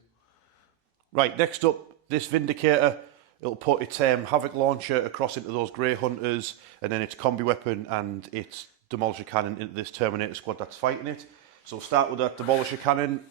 Right, next up, this Vindicator. It'll put its Havoc Launcher across into those Grey Hunters, and then its Combi Weapon and its Demolisher Cannon into this Terminator squad that's fighting it. So we'll start with that Demolisher Cannon.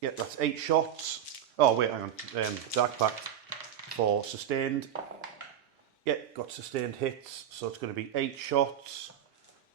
Yeah, that's 8 shots. Oh, wait, hang on. Dark Pact for sustained. Yeah, got sustained hits. So it's going to be 8 shots.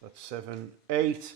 That's 7, 8.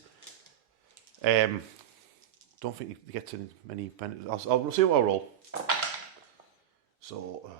Don't think you get to many benefits. I'll see what I roll. So,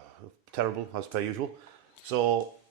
terrible, as per usual. So,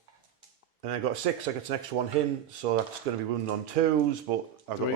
and I got a 6, I get an extra 1 hit, so that's going to be wounded on 2s, but I've got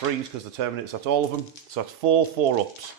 3s because the Terminators, that's all of them. So that's 4 4-ups.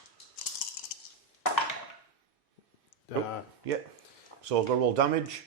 Yeah. So I've got to roll damage.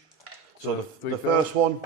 So the first one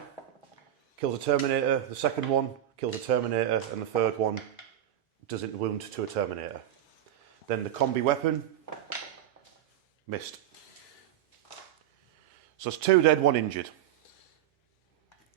kills a Terminator, the second one kills a Terminator, and the third one doesn't wound to a Terminator. Then the combi weapon, missed. So it's 2 dead, 1 injured.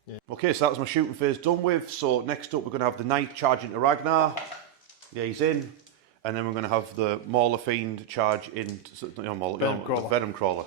Yeah. Okay, so that was my shooting phase done with. So next up we're going to have the Knight charging to Ragnar. Yeah, he's in. And then we're going to have the Mauler Fiend charge in... the Venom Crawler.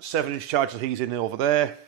7-inch charge that he's in over there.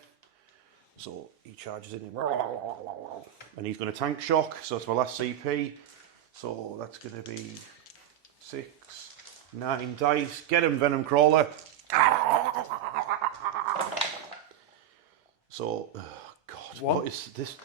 So he charges in, and he's going to tank shock. So it's my last CP. So that's going to be 6, 9 dice. Get him, Venom Crawler. So, oh God, what is this?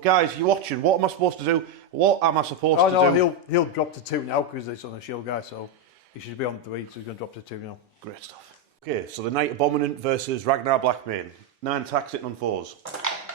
Guys, you watching? What am I supposed to do? What am I supposed to do? Oh no, he'll drop to 2 now because it's on a shield guy. So he should be on 3. So he's going to drop to 2 now. Great stuff. Okay, so the Knight Abominant versus Ragnar Blackmane. 9 attacks hitting on 4s.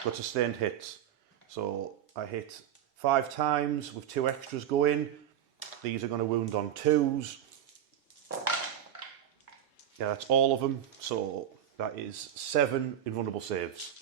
Got sustained hits. So I hit 5 times with 2 extras go in. These are going to wound on 2s. Yeah, that's all of them. So that is 7 invulnerable saves.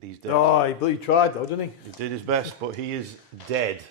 He's dead. Oh, he tried though, didn't he? He did his best, but he is dead.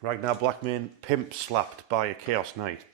Ragnar Blackmane pimp slapped by a Chaos Knight.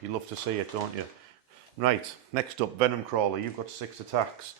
You love to see it, don't you? Right, next up, Venom Crawler. You've got 6 attacks.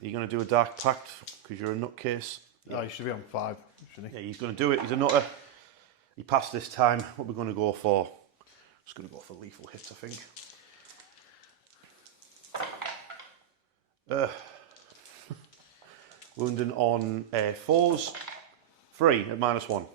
Are you going to do a Dark Pact because you're a nutcase? No, he should be on 5, shouldn't he? Yeah, he's going to do it. He's a nutter. He passed this time. What we're going to go for? Just going to go for lethal hits, I think. Wounding on 4s. 3 at -1.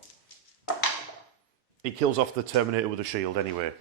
He kills off the Terminator with a shield anyway.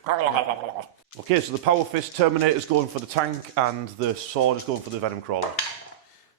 Okay, so the Power Fist Terminator's going for the tank and the sword is going for the Venom Crawler.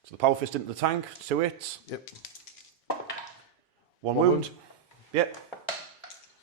So the Power Fist into the tank, 2 hits. Yep. 1 wound. Yep.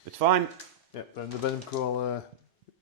It's fine. Yep, and the Venom Crawler...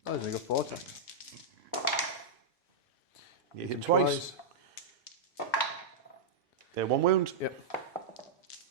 Oh, he's only got 4 attacks. You hit twice. 1 wound. Yep.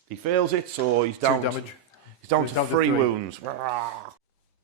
He fails it, so he's down 2 damage. He's down to 3 wounds.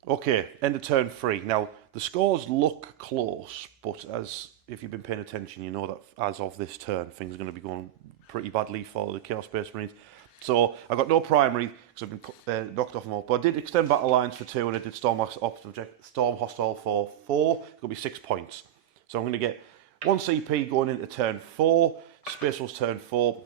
Okay, end of turn 3. Now, the scores look close, but as if you've been paying attention, you know that as of this turn, things are going to be going pretty badly for the Chaos Space Marines. So, I got no primary, because I've been knocked off them all. But I did extend battle lines for 2, and I did Storm Hostile for 4. It's going to be 6 points. So I'm going to get 1 CP going into turn 4, Space Wolf's turn 4.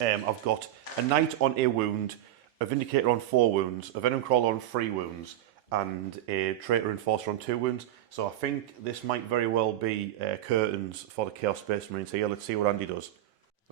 I've got a Knight on a wound, a Vindicator on 4 wounds, a Venom Crawler on 3 wounds, and a Traitor Enforcer on 2 wounds. So I think this might very well be curtains for the Chaos Space Marines here. Let's see what Andy does.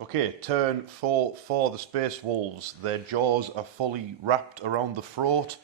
Okay, turn 4 for the Space Wolves. Their jaws are fully wrapped around the throat.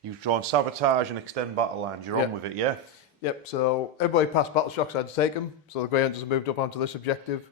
You've drawn Sabotage and Extend Battle Lines. You're on with it, yeah? Yep, so everybody past Battle Shocks had to take them. So the Greyhunters have moved up onto this objective.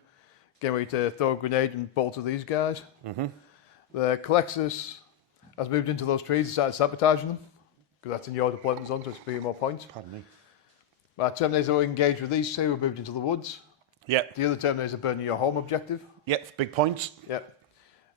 Getting ready to throw a grenade and bolt to these guys. The Colexus has moved into those trees and started sabotaging them. Because that's in your deployment zone, so it's 3 more points. Pardon me. Our Terminators are engaged with these 2, have moved into the woods. Yep. The other Terminators are burning your home objective. Yep, big points. Yep.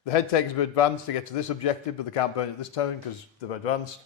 The Head Takers have advanced to get to this objective, but they can't burn it this turn because they've advanced.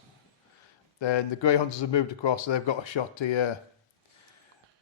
Then the Grey Hunters have moved across, so they've got a shot to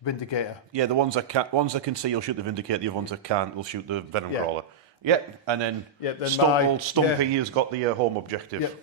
Vindicator. Yeah, the ones that can see, you'll shoot the Vindicator. The other ones that can't, will shoot the Venom Crawler. Yep, and then, old Stumpy has got the home objective. Yep.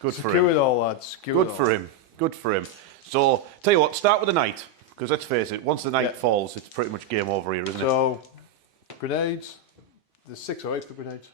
Good for him. Secure it all, lads. Good for him. Good for him. So, tell you what, start with the Knight. Because let's face it, once the Knight falls, it's pretty much game over here, isn't it? So, grenades. There's 6 or 8 for grenades.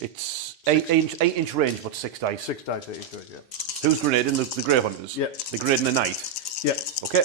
It's 8-inch range, but 6 dice. 6 dice, 8 inch range, yeah. Who's grenading? The Grey Hunters? Yeah. The grenading the Knight? Yeah. Okay.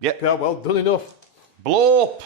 Yep. Yeah, well, done enough. Blow up!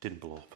Didn't blow up.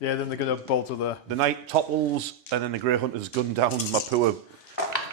Yeah, then they're going to bolt to the... The Knight topples, and then the Grey Hunters gun down my poor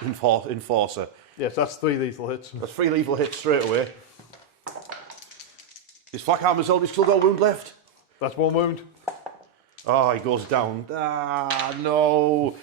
Enforcer. Yes, that's 3 lethal hits. That's 3 lethal hits straight away. Is Flak Hammer's Eldritch still got a wound left? That's 1 wound. Oh, he goes down. Ah, no.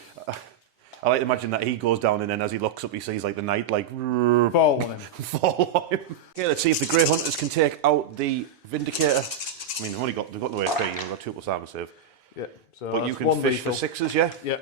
I like to imagine that he goes down and then as he looks up he sees like the Knight like... Fall on him. Fall on him. Okay, let's see if the Grey Hunters can take out the Vindicator. I mean, they've got no AP, they've got 2+ armor save. Yeah. So but you can fish for 6s, yeah? Yeah.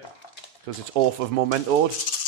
Because it's off of Momentoed.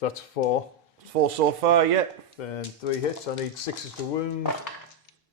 That's 4. 4 so far, yeah. Then 3 hits. I need 6s to wound.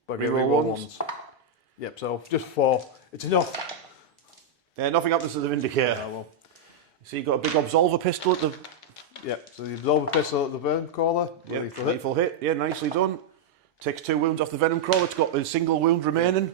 But Reroll ones. Yep, so just 4. It's enough. Nothing happens to the Vindicator. Yeah, well. So you've got a big Absolver pistol at the... Yep, so the Absolver pistol at the Venom Crawler. Yep, lethal hit. Yeah, nicely done. Takes 2 wounds off the Venom Crawler. It's got a single wound remaining.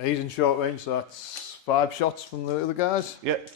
He's in short range, so that's 5 shots from the other guys. Yep.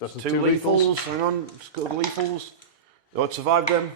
That's 2 lethals. Hang on, just got the lethals. Oh, it survived them.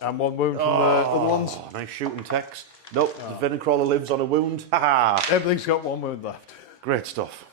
And 1 wound from the other ones. Nice shooting text. Nope, the Venom Crawler lives on a wound. Ha! Everything's got 1 wound left. Great stuff.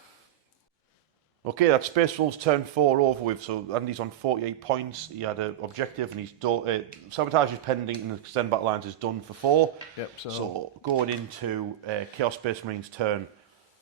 Okay, that's Space Wolves turn 4 over with. So Andy's on 48 points. He had an objective, and he's done. Sabotage is pending, and the extend battle lines is done for 4. Yep. So going into Chaos Space Marines turn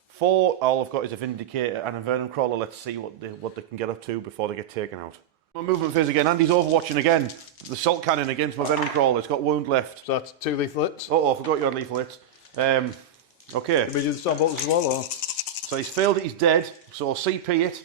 4, all I've got is a Vindicator and a Venom Crawler. Let's see what they can get up to before they get taken out. My movement phase again. Andy's overwatching again. The Salt Cannon against my Venom Crawler. It's got wound left. So that's 2 lethal hits. Oh, I forgot you had lethal hits. Okay. Can we do the storm bolts as well, or? So he's failed it, he's dead. So CP it.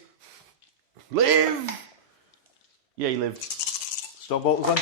Live! Yeah, he lived. Storm bolts then?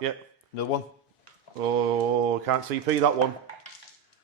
Yep. Another one. Oh, can't CP that one.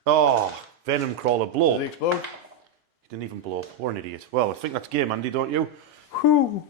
Oh, Venom Crawler blow. Did he explode? He didn't even blow. What an idiot. Well, I think that's game, Andy, don't you? Whew.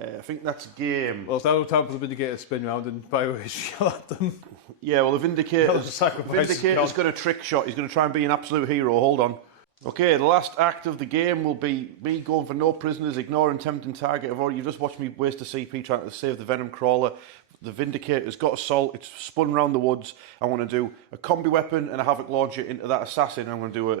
I think that's game. Well, it's now time for the Vindicator to spin round and fire his shell at them. Yeah, well, the Vindicator's Vindicator's got a trick shot. He's going to try and be an absolute hero. Hold on. Okay, the last act of the game will be me going for no prisoners, ignoring tempting target. You've just watched me waste a CP trying to save the Venom Crawler. The Vindicator's got assault. It's spun around the woods. I want to do a combi weapon and a Havoc launcher into that assassin. I'm going to do a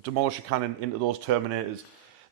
Demolisher cannon into those Terminators.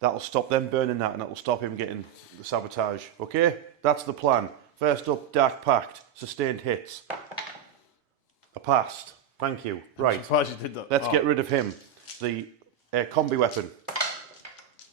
That'll stop them burning that, and that'll stop him getting the sabotage. Okay? That's the plan. First up, Dark Pact. Sustained hits. I passed. Thank you. Right. I'm surprised you did that. Let's get rid of him. The combi weapon.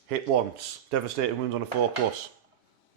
Hit once. Devastating wounds on a 4+.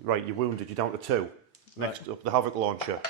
Right, you're wounded. You're down to 2. Next up, the Havoc launcher.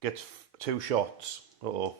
Gets 2 shots. Uh-oh.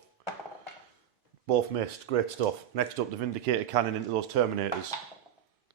Both missed. Great stuff. Next up, the Vindicator cannon into those Terminators.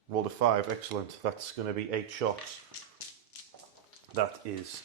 Rolled a 5, excellent. That's going to be 8 shots. That is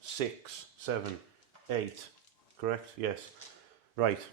6, 7, 8. Correct? Yes. Right.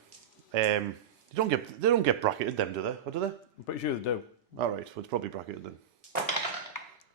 They don't get bracketed, them, do they? Or do they? I'm pretty sure they do. All right. Well, it's probably bracketed then.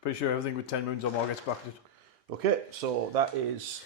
Pretty sure everything with 10 wounds or more gets bracketed. Okay. So that is.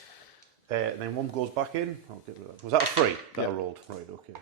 Then 1 goes back in. I'll get rid of that. Was that a 3 that I rolled? Right. Okay.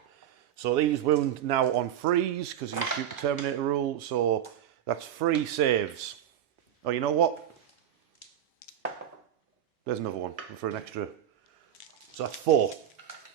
So these wound now on freeze because you shoot the Terminator rule. So that's 3 saves. Oh, you know what? There's another one for an extra. So that's 4.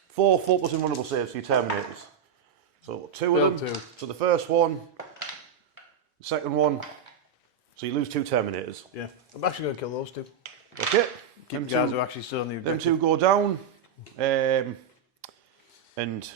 4 plus invulnerable saves for your Terminators. So 2 of them. 2. So the first one, the second one. So you lose 2 Terminators. Yeah. I'm actually going to kill those 2. Okay. Them guys are actually still on the objective. Them 2 go down. And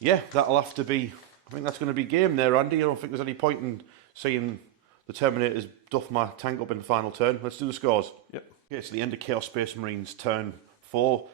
yeah, that'll have to be. I think that's going to be game there, Andy. I don't think there's any point in seeing the Terminators duff my tank up in the final turn. Let's do the scores. Yep. Okay, it's the end of Chaos Space Marines turn 4.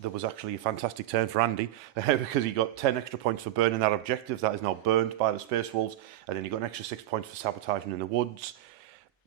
There was actually a fantastic turn for Andy because he got 10 extra points for burning that objective. That is now burned by the Space Wolves. And then he got an extra 6 points for sabotaging in the woods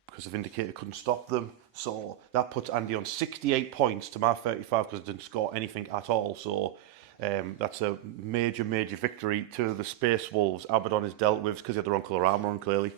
because the Vindicator couldn't stop them. So that puts Andy on 68 points to my 35 because I didn't score anything at all. So that's a major, major victory to the Space Wolves. Abaddon is dealt with because he had the wrong colour armour on, clearly.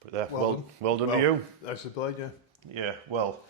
But there, well done to you. That's the blade, yeah. Yeah, well,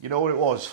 you know what it was?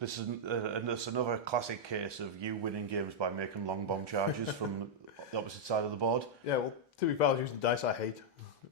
This is another classic case of you winning games by making long bomb charges from the opposite side of the board. Yeah, well, to be fair, I was using dice I hate.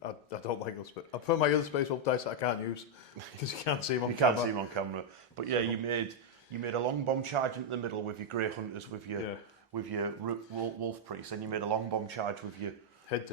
I don't like those. I prefer my other Space Wolf dice that I can't use because you can't see them on camera. You can't see them on camera. But yeah, you made a long bomb charge into the middle with your Grey Hunters, with your Wolf Priest, and you made a long bomb charge with your head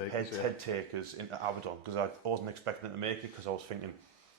takers into Abaddon because I wasn't expecting it to make it because I was thinking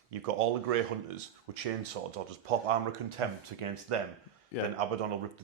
you've got all the Grey Hunters with chainswords. I'll just pop Armour of Contempt against them. Yeah. Then Abaddon will rip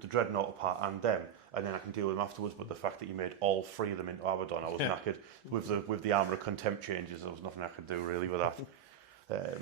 the Dreadnought apart and them, and then I can deal with them afterwards. But the fact that you made all 3 of them into Abaddon, I was knackered with the Armour of Contempt changes. There was nothing I could do really with that.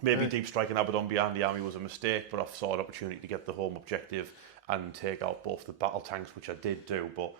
Maybe deep striking Abaddon behind the army was a mistake, but I saw an opportunity to get the home objective and take out both the battle tanks, which I did do. But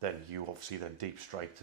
then you obviously then deep striked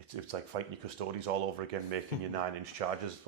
it's like fighting your custodies all over again, making your 9-inch charges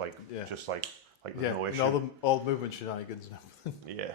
just like no issue. And all the movement shenanigans and everything. Yeah.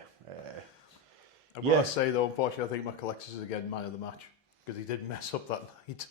And what I say though, unfortunately, I think my Colexus is again man of the match because he did mess up that night.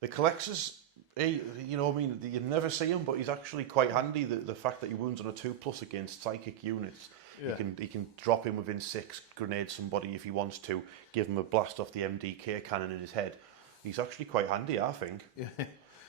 The Colexus, you know, I mean, you never see him, but he's actually quite handy. The fact that he wounds on a 2+ against psychic units, he can drop in within 6, grenade somebody if he wants to, give him a blast off the MDK cannon in his head. He's actually quite handy, I think. Yeah.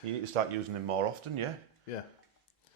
You need to start using him more often, yeah. Yeah.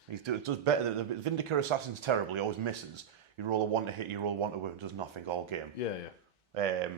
He does better. The Vindicator Assassin's terrible. He always misses. You roll a 1 to hit, you roll 1 to win, does nothing all game. Yeah.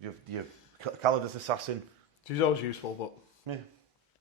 Your Calidus Assassin. She's always useful, but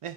yeah.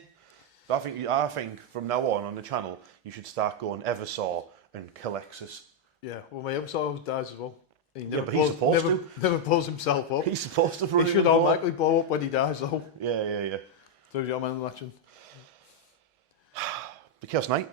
But I think from now on the channel, you should start going Eversaw and Colexus. Yeah. Well, my Eversaw always dies as well. But he's supposed to. Never blows himself up. He's supposed to. He should automatically blow up when he dies, though. Yeah. So your man matching. The Chaos Knight.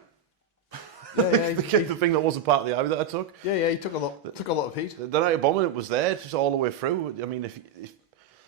Yeah. The thing that wasn't part of the army that I took. Yeah. He took a lot of heat. The Night of Bombing was there just all the way through. I mean,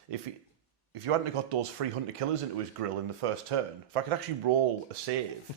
if you hadn't got those 3 hunter killers into his grill in the first turn, if I could actually roll a save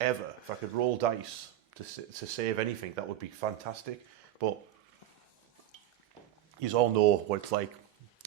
ever, if I could roll dice to save anything, that would be fantastic. But you all know what it's like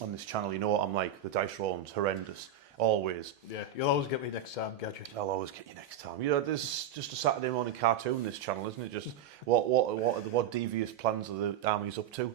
on this channel. You know what I'm like. The dice rolling's horrendous. Always. Yeah, you'll always get me next time, Gadget. I'll always get you next time. You know, there's just a Saturday morning cartoon, this channel, isn't it? Just what devious plans are the armies up to?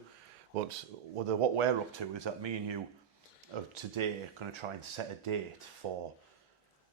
What we're up to is that me and you are today going to try and set a date for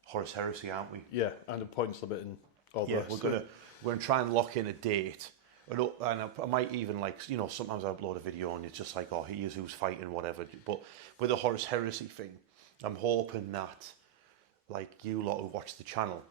Horus Heresy, aren't we? Yeah, and a points limit and all that. We're going to try and lock in a date. And I might even, like, you know, sometimes I upload a video and it's just like, oh, here's who's fighting, whatever. But with the Horus Heresy thing, I'm hoping that, like, you lot who watch the channel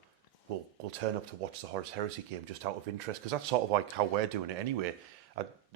will turn up to watch the Horus Heresy game just out of interest, because that's sort of like how we're doing it anyway.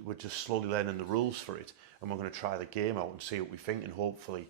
We're just slowly learning the rules for it, and we're going to try the game out and see what we think, and hopefully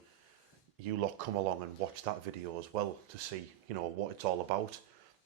you lot come along and watch that video as well to see, you know, what it's all about,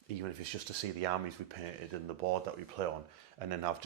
even if it's just to see the armies we painted and the board that we play on, and then have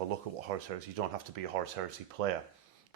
a look at what Horus Heresy. You don't have to be a Horus Heresy player,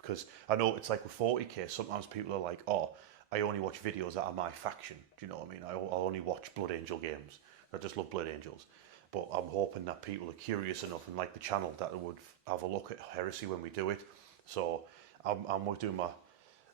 because I know it's like with 40k, sometimes people are like, oh, I only watch videos that are my faction. Do you know what I mean? I'll only watch Blood Angel games. I just love Blood Angels. But I'm hoping that people are curious enough and like the channel that would have a look at Heresy when we do it. So I'm doing my.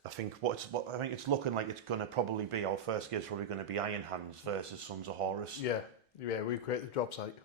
I think it's looking like it's going to probably be our first game. Is probably going to be Iron Hands versus Sons of Horus. Yeah. Recreate the drop site.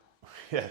Yeah,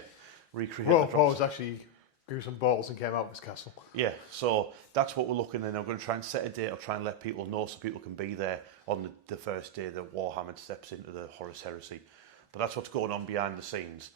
recreate. Well, Horus actually grew some balls and came out of his castle. Yeah, so that's what we're looking at. I'm going to try and set a date. I'll try and let people know so people can be there on the first day that Warhammer steps into the Horus Heresy. But that's what's going on behind the scenes,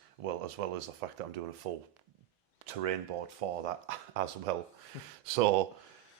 as well as the fact that I'm doing a full terrain board for that as well. So,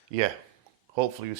yeah, hopefully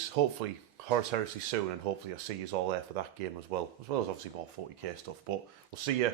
Horus Heresy soon, and hopefully I see you all there for that game as well as obviously more 40k stuff. But we'll see you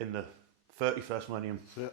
in the 31st millennium. Yeah.